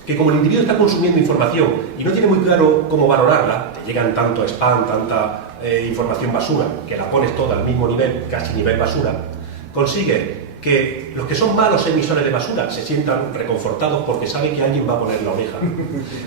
que como el individuo está consumiendo información y no tiene muy claro cómo valorarla, te llegan tanto spam, tanta información basura, que la pones toda al mismo nivel, casi nivel basura, consigue que los que son malos emisores de basura se sientan reconfortados porque saben que alguien va a poner la oreja.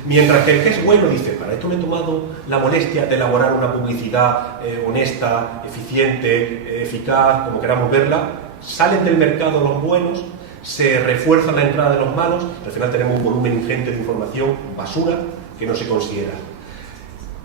Mientras que el que es bueno dice, para esto me he tomado la molestia de elaborar una publicidad honesta, eficiente, eficaz, como queramos verla, salen del mercado los buenos, se refuerza la entrada de los malos, al final tenemos un volumen ingente de información basura que no se considera.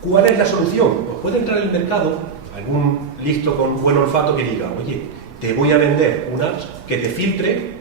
¿Cuál es la solución? Pues puede entrar en el mercado algún listo con buen olfato que diga, oye, te voy a vender unas que te filtre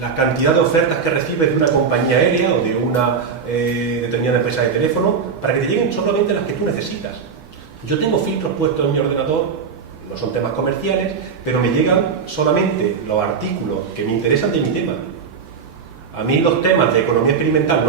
la cantidad de ofertas que recibes de una compañía aérea o de una determinada empresa de teléfono para que te lleguen solamente las que tú necesitas. Yo tengo filtros puestos en mi ordenador, no son temas comerciales, pero me llegan solamente los artículos que me interesan de mi tema. A mí los temas de economía experimental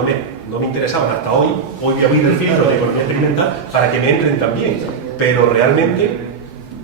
no me interesaban hasta hoy. Hoy voy a abrir el filtro de economía experimental para que me entren también. Pero realmente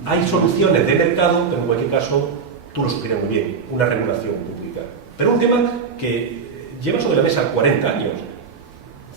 hay soluciones de mercado, pero en cualquier caso, tú lo sugieres muy bien, una regulación pública. Pero un tema que lleva sobre la mesa 40 años,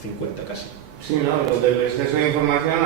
50 casi. Sí, no, lo del exceso de información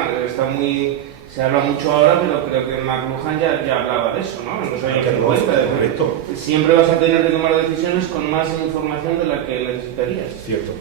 se habla mucho ahora, pero creo que McLuhan ya hablaba de eso, ¿no? En los años 50. Siempre vas a tener que tomar decisiones con más información de la que necesitarías. Cierto.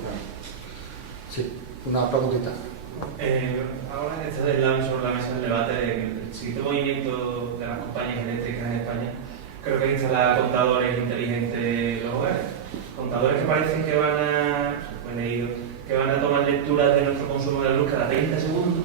Sí, una preguntita. Ahora que está sobre la mesa del debate del siguiente movimiento de las compañías eléctricas en España, creo que hay que instalar contadores inteligentes en los hogares. Contadores que parecen que van a tomar lecturas de nuestro consumo de luz cada 30 segundos,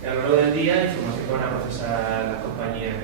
que a lo largo del día información que van a procesar las compañías.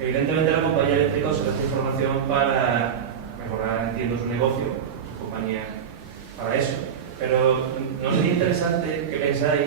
Evidentemente la compañía eléctrica usa esta información para mejorar, entiendo, su negocio, su compañía, para eso. Pero ¿no sería interesante que pensáis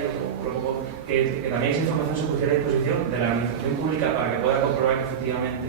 que también esa información se pusiera a disposición de la administración pública para que pueda comprobar que efectivamente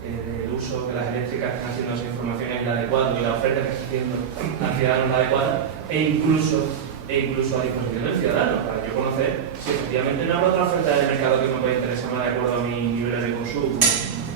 el uso que las eléctricas están haciendo de esa información es la adecuada y la oferta que está haciendo al ciudadano es la adecuada, e incluso a disposición del ciudadano, para que quiero conocer si efectivamente no habrá otra oferta de mercado que me pueda interesar más de acuerdo a mi nivel de consumo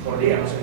por día, no sé.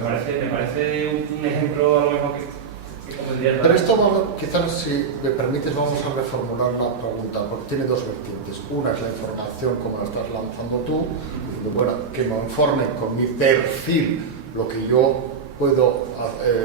Me parece un ejemplo a lo mejor que convendría. Pero esto, quizás, si me permites, vamos a reformular la pregunta, porque tiene dos vertientes. Una es la información, como la estás lanzando tú, diciendo, bueno, que me informe con mi perfil lo que yo puedo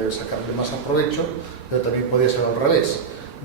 sacarle más a provecho, pero también podría ser al revés.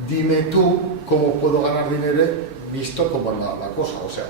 Dime tú cómo puedo ganar dinero visto como la cosa. O sea,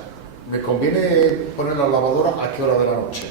me conviene poner la lavadora a qué hora de la noche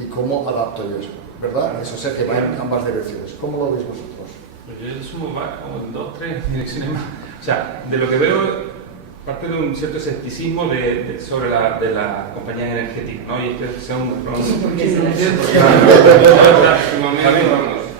y cómo adapto yo eso, ¿verdad? Eso sé que va en ambas direcciones. ¿Cómo lo veis vosotros? Pues yo sumo como en 2 o 3 direcciones más. O sea, de lo que veo, parte de un cierto escepticismo sobre la compañía energética, ¿no? Y este sea un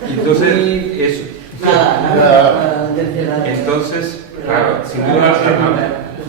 entonces, eso. Entonces, claro, sin duda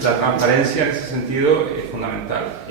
la transparencia en ese sentido es fundamental.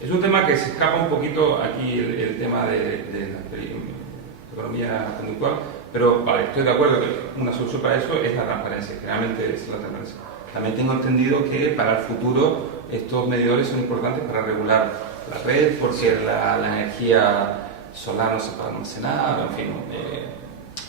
Es un tema que se escapa un poquito aquí el tema de la economía conductual, pero vale, estoy de acuerdo que una solución para eso es la transparencia, generalmente es la transparencia. También tengo entendido que para el futuro estos medidores son importantes para regular la red, porque la energía solar no se puede almacenar, en fin,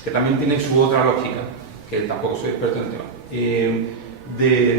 que también tiene su otra lógica, que tampoco soy experto en el tema.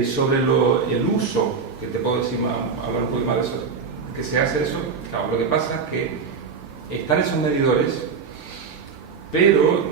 Sobre el uso, que te puedo decir, hablar un poco más de eso, que se hace eso, claro, lo que pasa es que están esos medidores, pero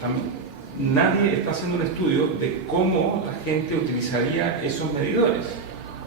también nadie está haciendo un estudio de cómo la gente utilizaría esos medidores.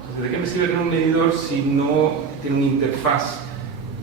Entonces, ¿de qué me sirve tener un medidor si no tiene una interfaz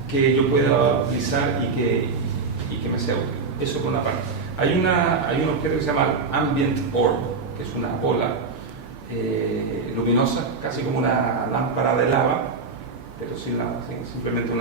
que yo pueda utilizar y que me sea útil? Eso por una parte. Hay un objeto que se llama Ambient Orb, que es una bola luminosa, casi como una lámpara de lava, pero simplemente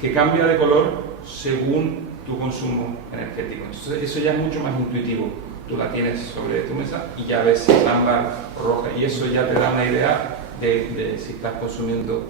que cambia de color según tu consumo energético. Entonces eso ya es mucho más intuitivo. Tú la tienes sobre tu mesa y ya ves si es ámbar o roja, y eso ya te da una idea de si estás consumiendo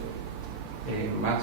más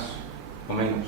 o menos.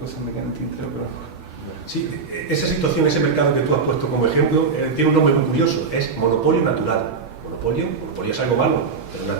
Cosas me quedan en tintero, pero... Sí, esa situación, ese mercado que tú has puesto como ejemplo, tiene un nombre muy curioso, es monopolio natural. Monopolio es algo malo, pero es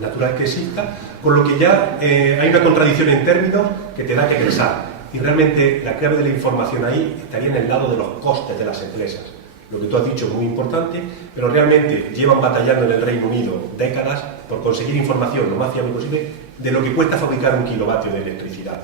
natural que exista, con lo que ya hay una contradicción en términos que te da que pensar. Y realmente la clave de la información ahí estaría en el lado de los costes de las empresas. Lo que tú has dicho es muy importante, pero realmente llevan batallando en el Reino Unido décadas por conseguir información lo más fiable posible de lo que cuesta fabricar un kilovatio de electricidad.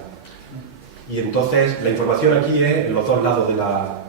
Y entonces la información aquí es en los dos lados de la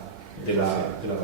barrera.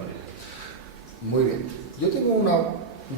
Muy bien. Yo tengo una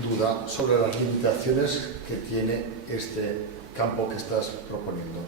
duda sobre las limitaciones que tiene este campo que estás proponiendo.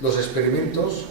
Los experimentos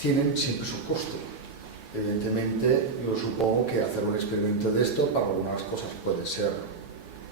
tienen siempre su coste. Evidentemente, yo supongo que hacer un experimento de esto para algunas cosas puede ser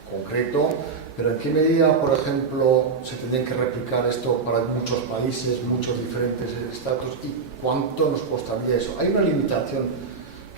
concreto, pero ¿en qué medida, por ejemplo, se tendrían que replicar esto para muchos países, muchos diferentes estatus, y cuánto nos costaría eso? ¿Hay una limitación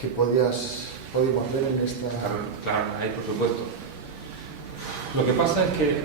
que podemos ver en esta...? Claro, hay, por supuesto. Lo que pasa es que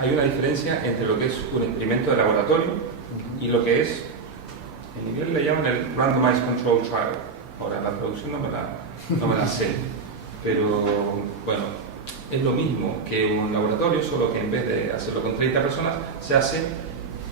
hay una diferencia entre lo que es un experimento de laboratorio y lo que es, en inglés le llaman el Randomized Control Trial. Ahora, la traducción no me la sé, pero bueno, es lo mismo que un laboratorio, solo que en vez de hacerlo con 30 personas, se hace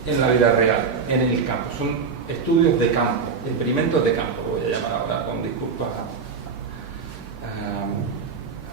en la vida real, en el campo. Son estudios de campo, experimentos de campo, lo voy a llamar ahora con disculpas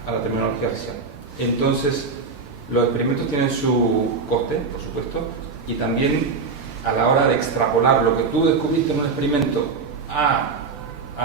a la terminología oficial. Entonces, los experimentos tienen su coste, por supuesto, y también a la hora de extrapolar lo que tú descubriste en un experimento a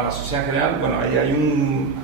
la sociedad en general, bueno, ahí hay un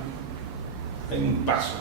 paso,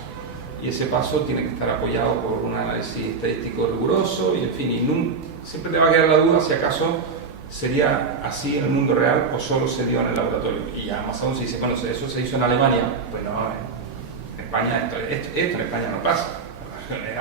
y ese paso tiene que estar apoyado por un análisis estadístico riguroso, y en fin, siempre te va a quedar la duda si acaso sería así en el mundo real o solo se dio en el laboratorio. Y ya más aún se dice, bueno, eso se hizo en Alemania, pues no, en España esto en España no pasa.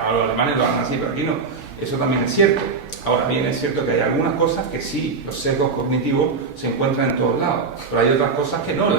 A los alemanes lo hacen así, pero aquí no. Eso también es cierto. Ahora bien, es cierto que hay algunas cosas que sí, los sesgos cognitivos se encuentran en todos lados, pero hay otras cosas que no.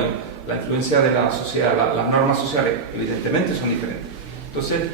La influencia de la sociedad, las normas sociales, evidentemente son diferentes. Entonces,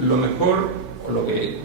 lo mejor, o lo que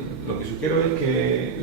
sugiero es que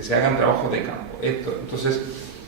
se hagan trabajos de campo. Entonces,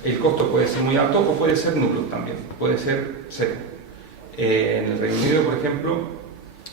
el costo puede ser muy alto o puede ser nulo también, puede ser cero. En el Reino Unido, por ejemplo,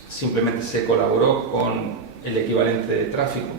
simplemente se colaboró con el equivalente de tráfico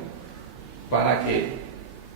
para que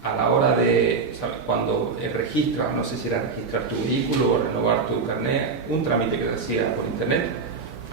a la hora de, ¿sabes?, cuando registras, no sé si era registrar tu vehículo o renovar tu carnet, un trámite que se hacía por internet,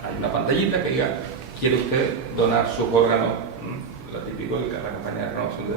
hay una pantallita que diga: ¿quiere usted donar sus órganos? Lo típico de la campaña de renovación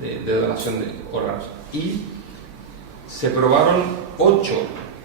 de donación de órganos. Y se probaron 8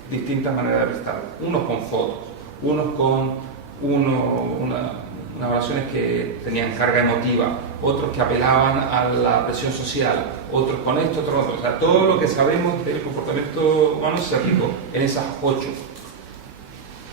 distintas maneras de prestar, unos con fotos, unos con unas oraciones que tenían carga emotiva, otros que apelaban a la presión social, otros con esto, otros con otro. O sea, todo lo que sabemos del comportamiento humano se aplicó en esas 8.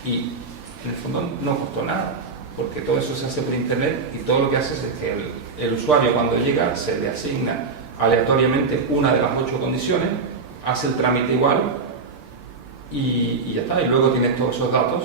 Y en el fondo no costó nada, porque todo eso se hace por internet y todo lo que hace es que el usuario, cuando llega, se le asigna aleatoriamente una de las 8 condiciones, hace el trámite igual y ya está. Y luego tienes todos esos datos.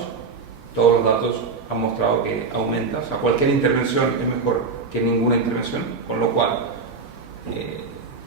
Todos los datos han mostrado que aumenta, o sea, cualquier intervención es mejor que ninguna intervención, con lo cual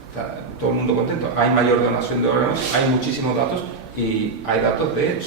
está todo el mundo contento. Hay mayor donación de órganos, hay muchísimos datos y hay datos de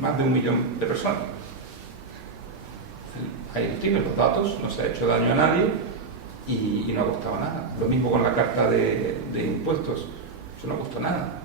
más de 1 millón de personas. Ahí tienen los datos, no se ha hecho daño a nadie y no ha costado nada. Lo mismo con la carta de impuestos, eso no costó nada.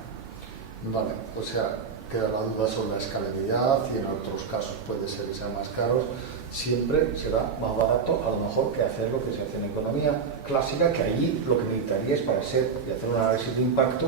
Vale, o sea, queda la duda sobre la escalabilidad y en otros casos puede ser que sean más caros. Siempre será más barato a lo mejor que hacer lo que se hace en economía clásica, que allí lo que necesitarías para hacer y hacer un análisis de impacto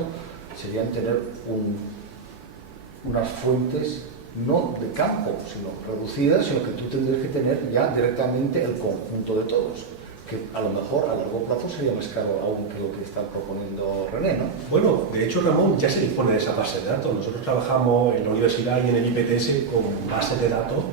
serían tener unas fuentes no de campo, sino reducidas, sino que tú tendrías que tener ya directamente el conjunto de todos, que a lo mejor a largo plazo sería más caro aún que lo que está proponiendo René, ¿no? Bueno, de hecho, Ramón, ya se dispone de esa base de datos. Nosotros trabajamos en la universidad y en el IPTS con bases de datos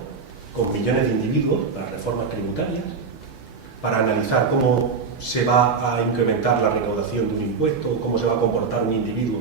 con millones de individuos para reformas tributarias, para analizar cómo se va a incrementar la recaudación de un impuesto, cómo se va a comportar un individuo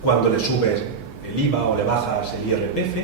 cuando le subes el IVA o le bajas el IRPF.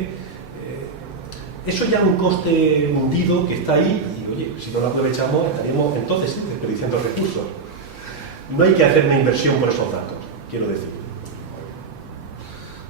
Eso ya es un coste hundido que está ahí y, oye, si no lo aprovechamos estaríamos entonces desperdiciando recursos. No hay que hacer una inversión por esos datos, quiero decir.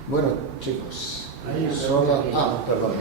Bueno, chicos, perdón,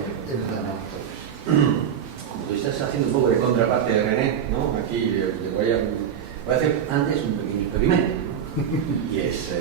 como tú estás haciendo un poco de contraparte de René, ¿no? Aquí le voy a hacer antes un pequeño experimento, ¿no? Y es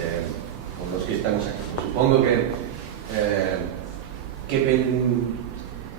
con los que estamos aquí. Supongo que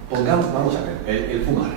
pongamos, vamos a ver, el fumar.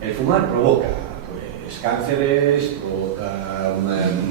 El fumar provoca pues, cánceres, provoca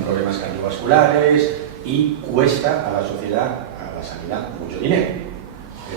problemas cardiovasculares y cuesta a la sociedad, a la sanidad, mucho dinero.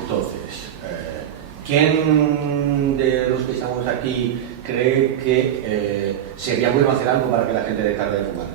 Entonces, ¿quién de los que estamos aquí cree que sería bueno hacer algo para que la gente dejara de fumar?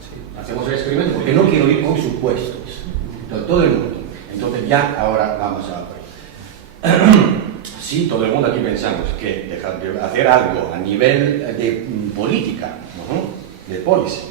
Sí. Hacemos el experimento, porque no quiero ir con supuestos. Todo el mundo. Entonces ya, ahora vamos a ver. Sí, todo el mundo aquí pensamos que dejar de hacer algo a nivel de política, ¿no? De policy,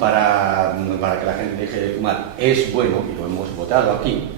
para que la gente deje de fumar es bueno, y lo hemos votado aquí.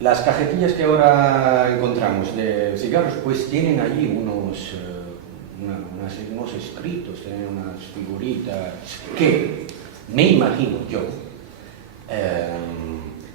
Las cajetillas que ahora encontramos de cigarros pues tienen allí unos escritos, tienen unas figuritas que me imagino yo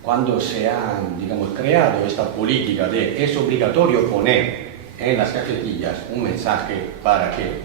cuando se ha, digamos, creado esta política de que es obligatorio poner en las cajetillas un mensaje para que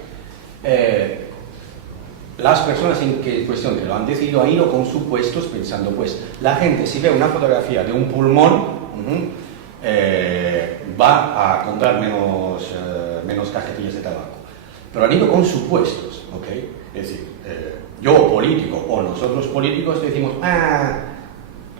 las personas en cuestión que lo han decidido han ido con supuestos pensando, pues la gente si ve una fotografía de un pulmón va a comprar menos cajetillas de tabaco, pero han ido con supuestos, ¿ok? Es decir, yo político o nosotros políticos decimos,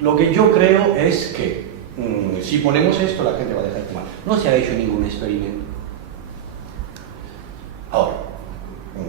lo que yo creo es que si ponemos esto la gente va a dejar de fumar. No se ha hecho ningún experimento. Ahora,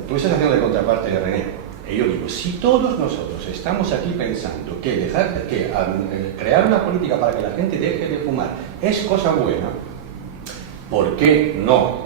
tú estás haciendo de contraparte de René, y yo digo, si todos nosotros estamos aquí pensando que crear una política para que la gente deje de fumar es cosa buena, ¿por qué no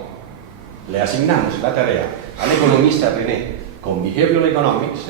le asignamos la tarea al economista René con Behavioral Economics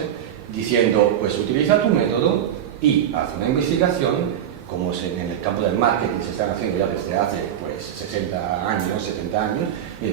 diciendo, pues utiliza tu método y haz una investigación, como en el campo del marketing se están haciendo ya desde hace pues 60 años, 70 años,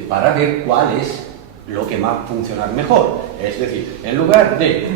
para ver cuál es lo que va a funcionar mejor. Es decir, en lugar de,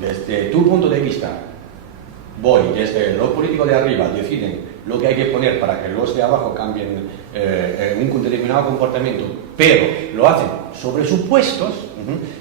desde tu punto de vista, voy desde los políticos de arriba, deciden lo que hay que poner para que los de abajo cambien un determinado comportamiento, pero lo hacen sobre supuestos,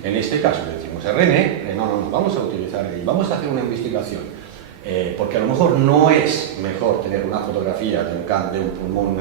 en este caso le decimos a René, no, vamos a utilizar y vamos a hacer una investigación, porque a lo mejor no es mejor tener una fotografía de un pulmón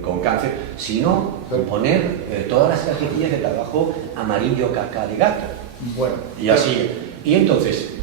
con cáncer, sino poner todas las cajetillas de tabaco amarillo caca de gato. Bueno, y así. Y entonces,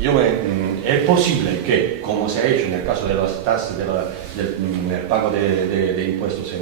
es posible que, como se ha hecho en el caso de las tasas del pago de impuestos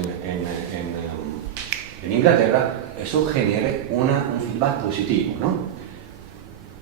en Inglaterra, eso genere un feedback positivo, ¿no?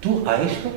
¿Tú a esto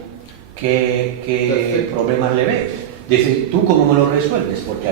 qué problemas le ves? Dice, ¿tú cómo me lo resuelves? Porque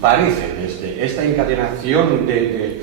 parece, desde esta encadenación de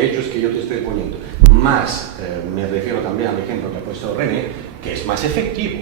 hechos que yo te estoy poniendo, más, me refiero también al ejemplo que ha puesto René, que es más efectivo.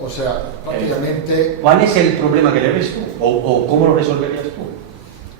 o sea, prácticamente... ¿Cuál es el problema que le ves tú? ¿O cómo lo resolverías tú?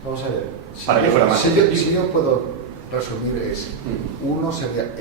Vamos a ver. Para que fuera más efectivo. Si yo puedo resumir es, uno sería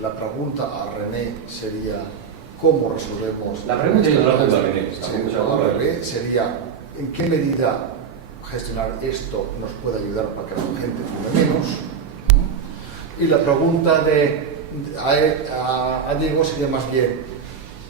la pregunta a René sería ¿cómo resolvemos? La pregunta es la de René. A René sería ¿en qué medida gestionar esto nos puede ayudar para que la gente fume menos? Y la pregunta a Diego sería más bien,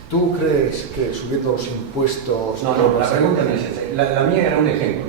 ¿tú crees que subiendo los impuestos... No, la pregunta no es esa. La mía era un ejemplo.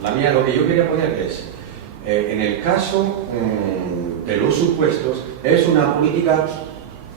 La mía, lo que yo quería poner es, en el caso de los supuestos, es una política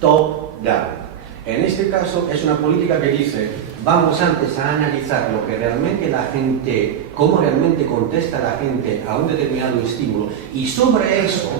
top-down. En este caso es una política que dice, vamos antes a analizar lo que realmente la gente, cómo realmente contesta la gente a un determinado estímulo, y sobre eso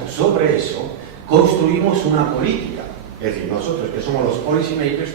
construimos una política. Es decir, nosotros que somos los policy makers,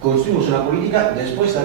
construimos una política después de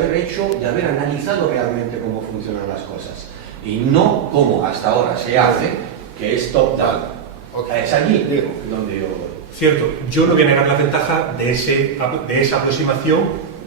haber analizado realmente cómo funcionan las cosas. Y no como hasta ahora se hace, que es top-down. Okay. Es allí, Diego, donde yo... Cierto, yo no voy a negar la ventaja de esa aproximación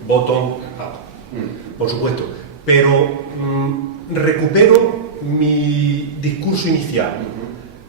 bottom-up, por supuesto, pero recupero mi discurso inicial.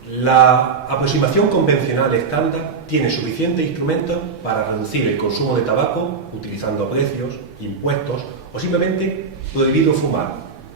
La aproximación convencional estándar tiene suficientes instrumentos para reducir el consumo de tabaco utilizando precios, impuestos o simplemente prohibido fumar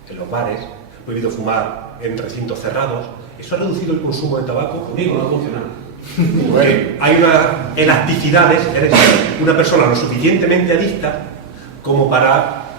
en los bares, prohibido fumar en recintos cerrados. Eso ha reducido el consumo de tabaco. Conmigo no ha funcionado. Hay unas elasticidades, eres una persona lo suficientemente adicta como para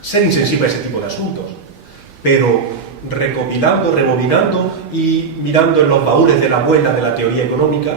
ser insensible a ese tipo de asuntos, pero recopilando, rebobinando y mirando en los baúles de la abuela de la teoría económica,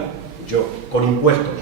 yo, con impuestos,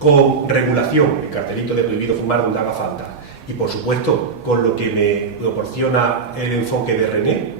con regulación, el cartelito de prohibido fumar donde haga falta, y por supuesto con lo que me proporciona el enfoque de René,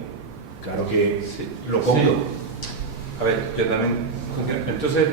claro que sí, lo compro. Sí. A ver, yo también. Entonces,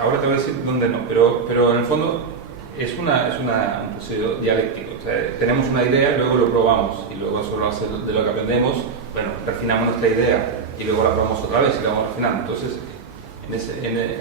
ahora te voy a decir dónde no, pero en el fondo es un proceso dialéctico. O sea, tenemos una idea, luego lo probamos y luego sobre la base de lo que aprendemos, bueno, refinamos nuestra idea y luego la probamos otra vez y la vamos refinando. Entonces,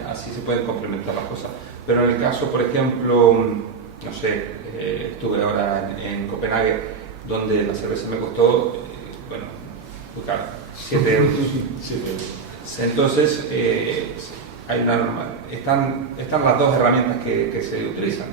así se pueden complementar las cosas. Pero en el caso, por ejemplo, no sé, estuve ahora en Copenhague, donde la cerveza me costó, bueno, muy caro, 7 euros. 7 euros. Entonces, están las dos herramientas que se utilizan.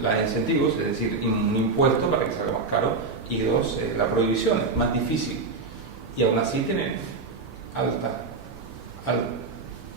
Las incentivos, es decir, un impuesto para que salga más caro, y dos, la prohibición, es más difícil. Y aún así tiene alta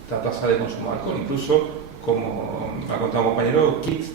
tasa de consumo de alcohol. Incluso, como me ha contado un compañero, kits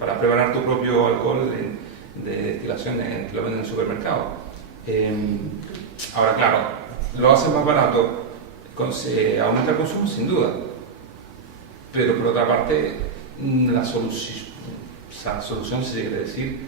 para preparar tu propio alcohol de destilación que lo venden en el supermercado. Ahora, claro, lo hacen más barato. Aumenta el consumo sin duda, pero por otra parte la solución se quiere decir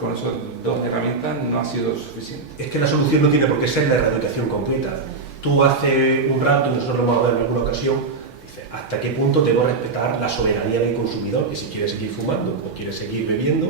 con esas dos herramientas no ha sido suficiente. Es que la solución no tiene por qué ser la erradicación completa. Tú hace un rato, y nosotros lo hemos hablado en alguna ocasión, dices, ¿hasta qué punto debo respetar la soberanía del consumidor? Que si quiere seguir fumando o quiere seguir bebiendo,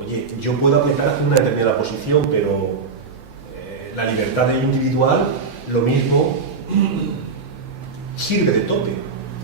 oye, yo puedo apretar hacia una determinada posición, pero la libertad del individual, lo mismo, sirve de tope.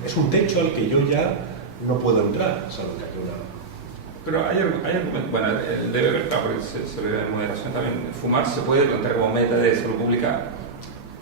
Es un techo al que yo ya no puedo entrar, salvo que haya una... Pero hay argumentos, bueno, debe haber, porque se ve en moderación también. Fumar se puede plantear como meta de salud pública,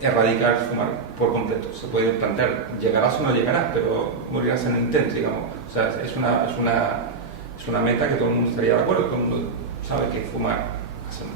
erradicar fumar por completo. Se puede plantear, llegarás o no llegarás, pero morirás en el intento, digamos. O sea, es una meta que todo el mundo estaría de acuerdo, todo el mundo sabe que fumar hace mal.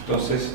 Entonces,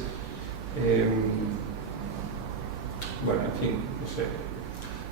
bueno, en fin, no sé.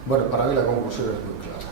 Bueno, para mí la conclusión es muy clara.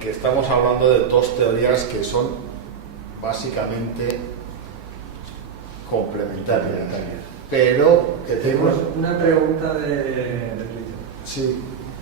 Que estamos hablando de dos teorías que son básicamente complementarias. Pero que tenemos... Una pregunta de Twitter. Sí.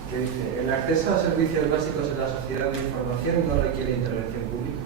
Que dice, ¿el acceso a servicios básicos en la sociedad de información no requiere intervención pública?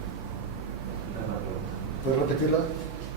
Esa es la pregunta. ¿Puedes repetirla?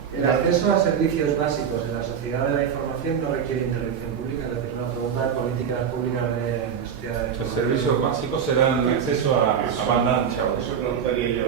El acceso a servicios básicos en la sociedad de la información no requiere intervención pública, es decir, una pregunta de políticas públicas de sociedad de Los información. servicios básicos serán el acceso a banda ancha. Eso preguntaría yo.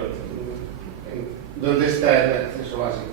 ¿Dónde está el acceso básico?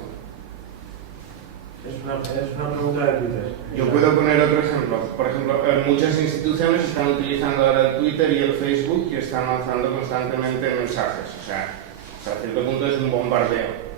Es una pregunta de Twitter. Yo puedo poner otro ejemplo. Por ejemplo, muchas instituciones están utilizando ahora el Twitter y el Facebook y están lanzando constantemente mensajes. O sea, hasta cierto punto es un bombardeo.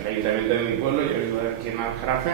El ayuntamiento de mi pueblo, yo vivo aquí en Aljarafe,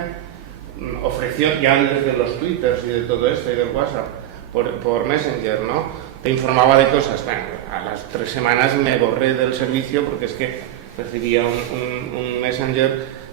ofreció ya desde los Twitters y de todo esto y del WhatsApp por Messenger, ¿no? Te informaba de cosas. Bueno, a las 3 semanas me borré del servicio porque es que recibía un Messenger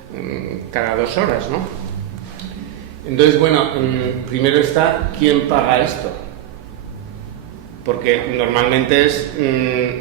cada 2 horas, ¿no? Entonces, bueno, primero está quién paga esto. Porque normalmente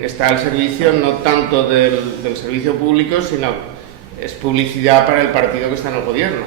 está al servicio no tanto del servicio público, sino es publicidad para el partido que está en el gobierno.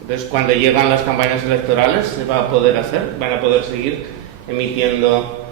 Entonces, cuando llegan las campañas electorales, se va a poder hacer, van a poder seguir emitiendo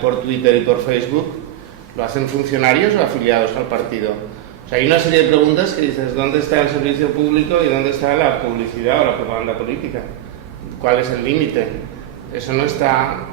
por Twitter y por Facebook. ¿Lo hacen funcionarios o afiliados al partido? O sea, hay una serie de preguntas que dices, ¿dónde está el servicio público y dónde está la publicidad o la propaganda política? ¿Cuál es el límite? Eso no está,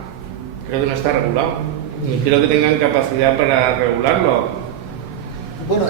creo que no está regulado. Ni creo que tengan capacidad para regularlo. Bueno,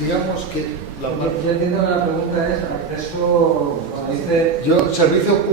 digamos que... Yo entiendo que la pregunta es acceso... Dice, Yo, servicio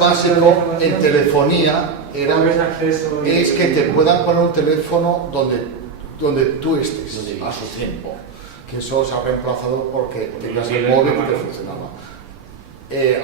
básico en telefonía es que te puedan poner un teléfono donde tú estés a su tiempo. Que eso se ha reemplazado porque tenías el móvil y te funcionaba.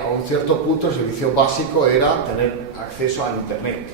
A un cierto punto el servicio básico era tener acceso a internet.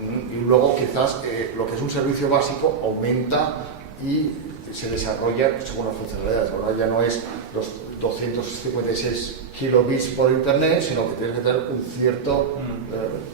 Y luego quizás lo que es un servicio básico aumenta y se desarrolla según las funcionalidades. Ahora ya no es los 256 kilobits por internet, sino que tienes que tener un cierto...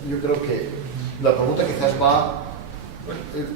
yo creo que la pregunta quizás va...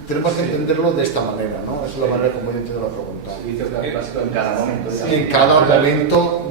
tenemos que entenderlo de esta manera, ¿no? Esa es la manera como yo entiendo la pregunta. En cada momento. En cada momento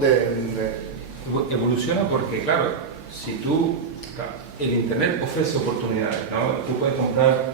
Evoluciona porque, claro, si tú... Claro, el Internet ofrece oportunidades, ¿no? Tú puedes comprar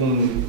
un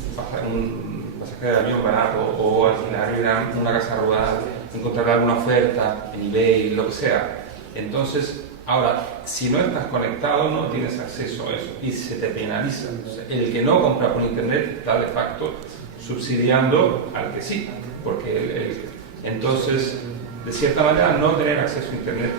pasaje de avión barato o alquilar una casa rural, encontrar alguna oferta en eBay, lo que sea. Entonces, ahora, si no estás conectado, no tienes acceso a eso y se te penaliza. O sea, el que no compra por internet está de facto subsidiando al que sí, porque entonces, de cierta manera, no tener acceso a internet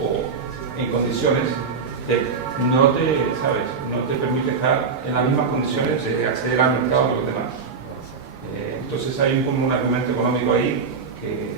o en condiciones no te permite estar en las mismas condiciones de acceder al mercado que los demás. Entonces hay como un argumento económico ahí que,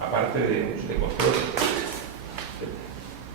aparte de control,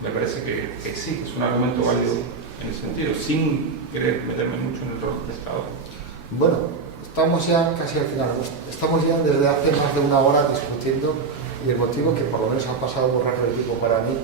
me parece que sí, es un argumento válido en ese sentido, sin querer meterme mucho en el rol de Estado. Bueno, estamos ya casi al final. Estamos ya desde hace más de 1 hora discutiendo y el motivo que por lo menos ha pasado muy rápido el tiempo para mí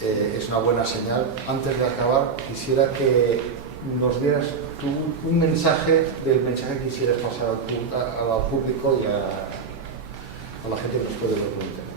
es una buena señal. Antes de acabar, quisiera que nos dieras tú un mensaje del mensaje que quisieras pasar al público y a la gente que nos puede ver por internet.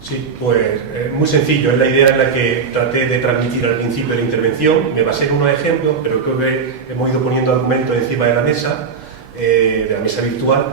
Sí, pues muy sencillo, es la idea en la que traté de transmitir al principio de la intervención. Me basé en unos ejemplos, pero creo que hemos ido poniendo argumentos encima de la mesa virtual,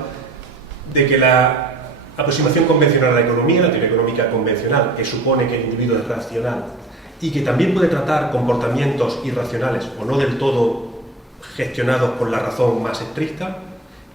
de que la aproximación convencional a la economía, la teoría económica convencional, que supone que el individuo es racional y que también puede tratar comportamientos irracionales o no del todo gestionados por la razón más estricta,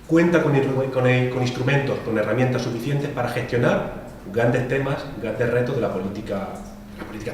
cuenta con instrumentos, con herramientas suficientes para gestionar grandes temas, grandes retos de la política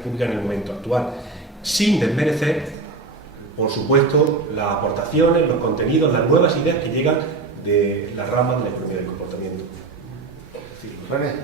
pública en el momento actual, sin desmerecer, por supuesto, las aportaciones, los contenidos, las nuevas ideas que llegan de las ramas de la economía del comportamiento. René,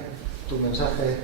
tu mensaje.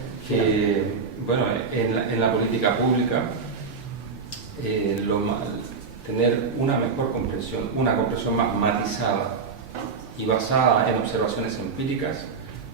Bueno, en la política pública, tener una mejor comprensión, una comprensión más matizada y basada en observaciones empíricas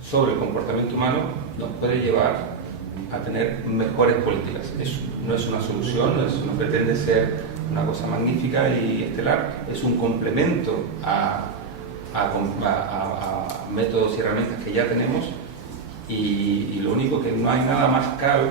sobre el comportamiento humano nos puede llevar a tener mejores políticas. Eso no es una solución, no pretende ser una cosa magnífica y estelar, es un complemento a métodos y herramientas que ya tenemos y lo único que no hay nada más caro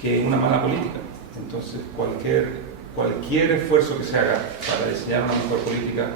que una mala política. Entonces cualquier esfuerzo que se haga para diseñar una mejor política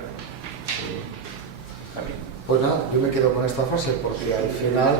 está bien. Pues nada, yo me quedo con esta frase porque al final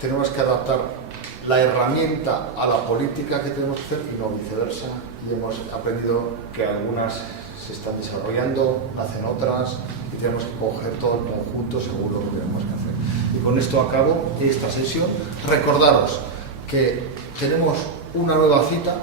tenemos que adaptar la herramienta a la política que tenemos que hacer y no viceversa, y hemos aprendido que algunas se están desarrollando, nacen otras y tenemos que coger todo el conjunto según lo que tenemos que hacer. Y con esto acabo esta sesión. Recordaros que tenemos una nueva cita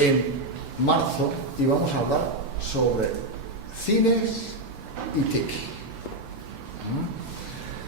en marzo y vamos a hablar sobre cines y TIC.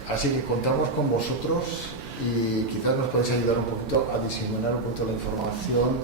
Así que contamos con vosotros y quizás nos podéis ayudar un poquito a diseminar un poquito la información,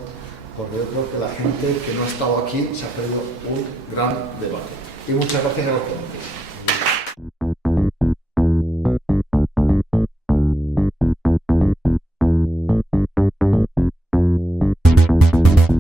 porque yo creo que la gente que no ha estado aquí se ha perdido un gran debate. Y muchas gracias a los ponentes.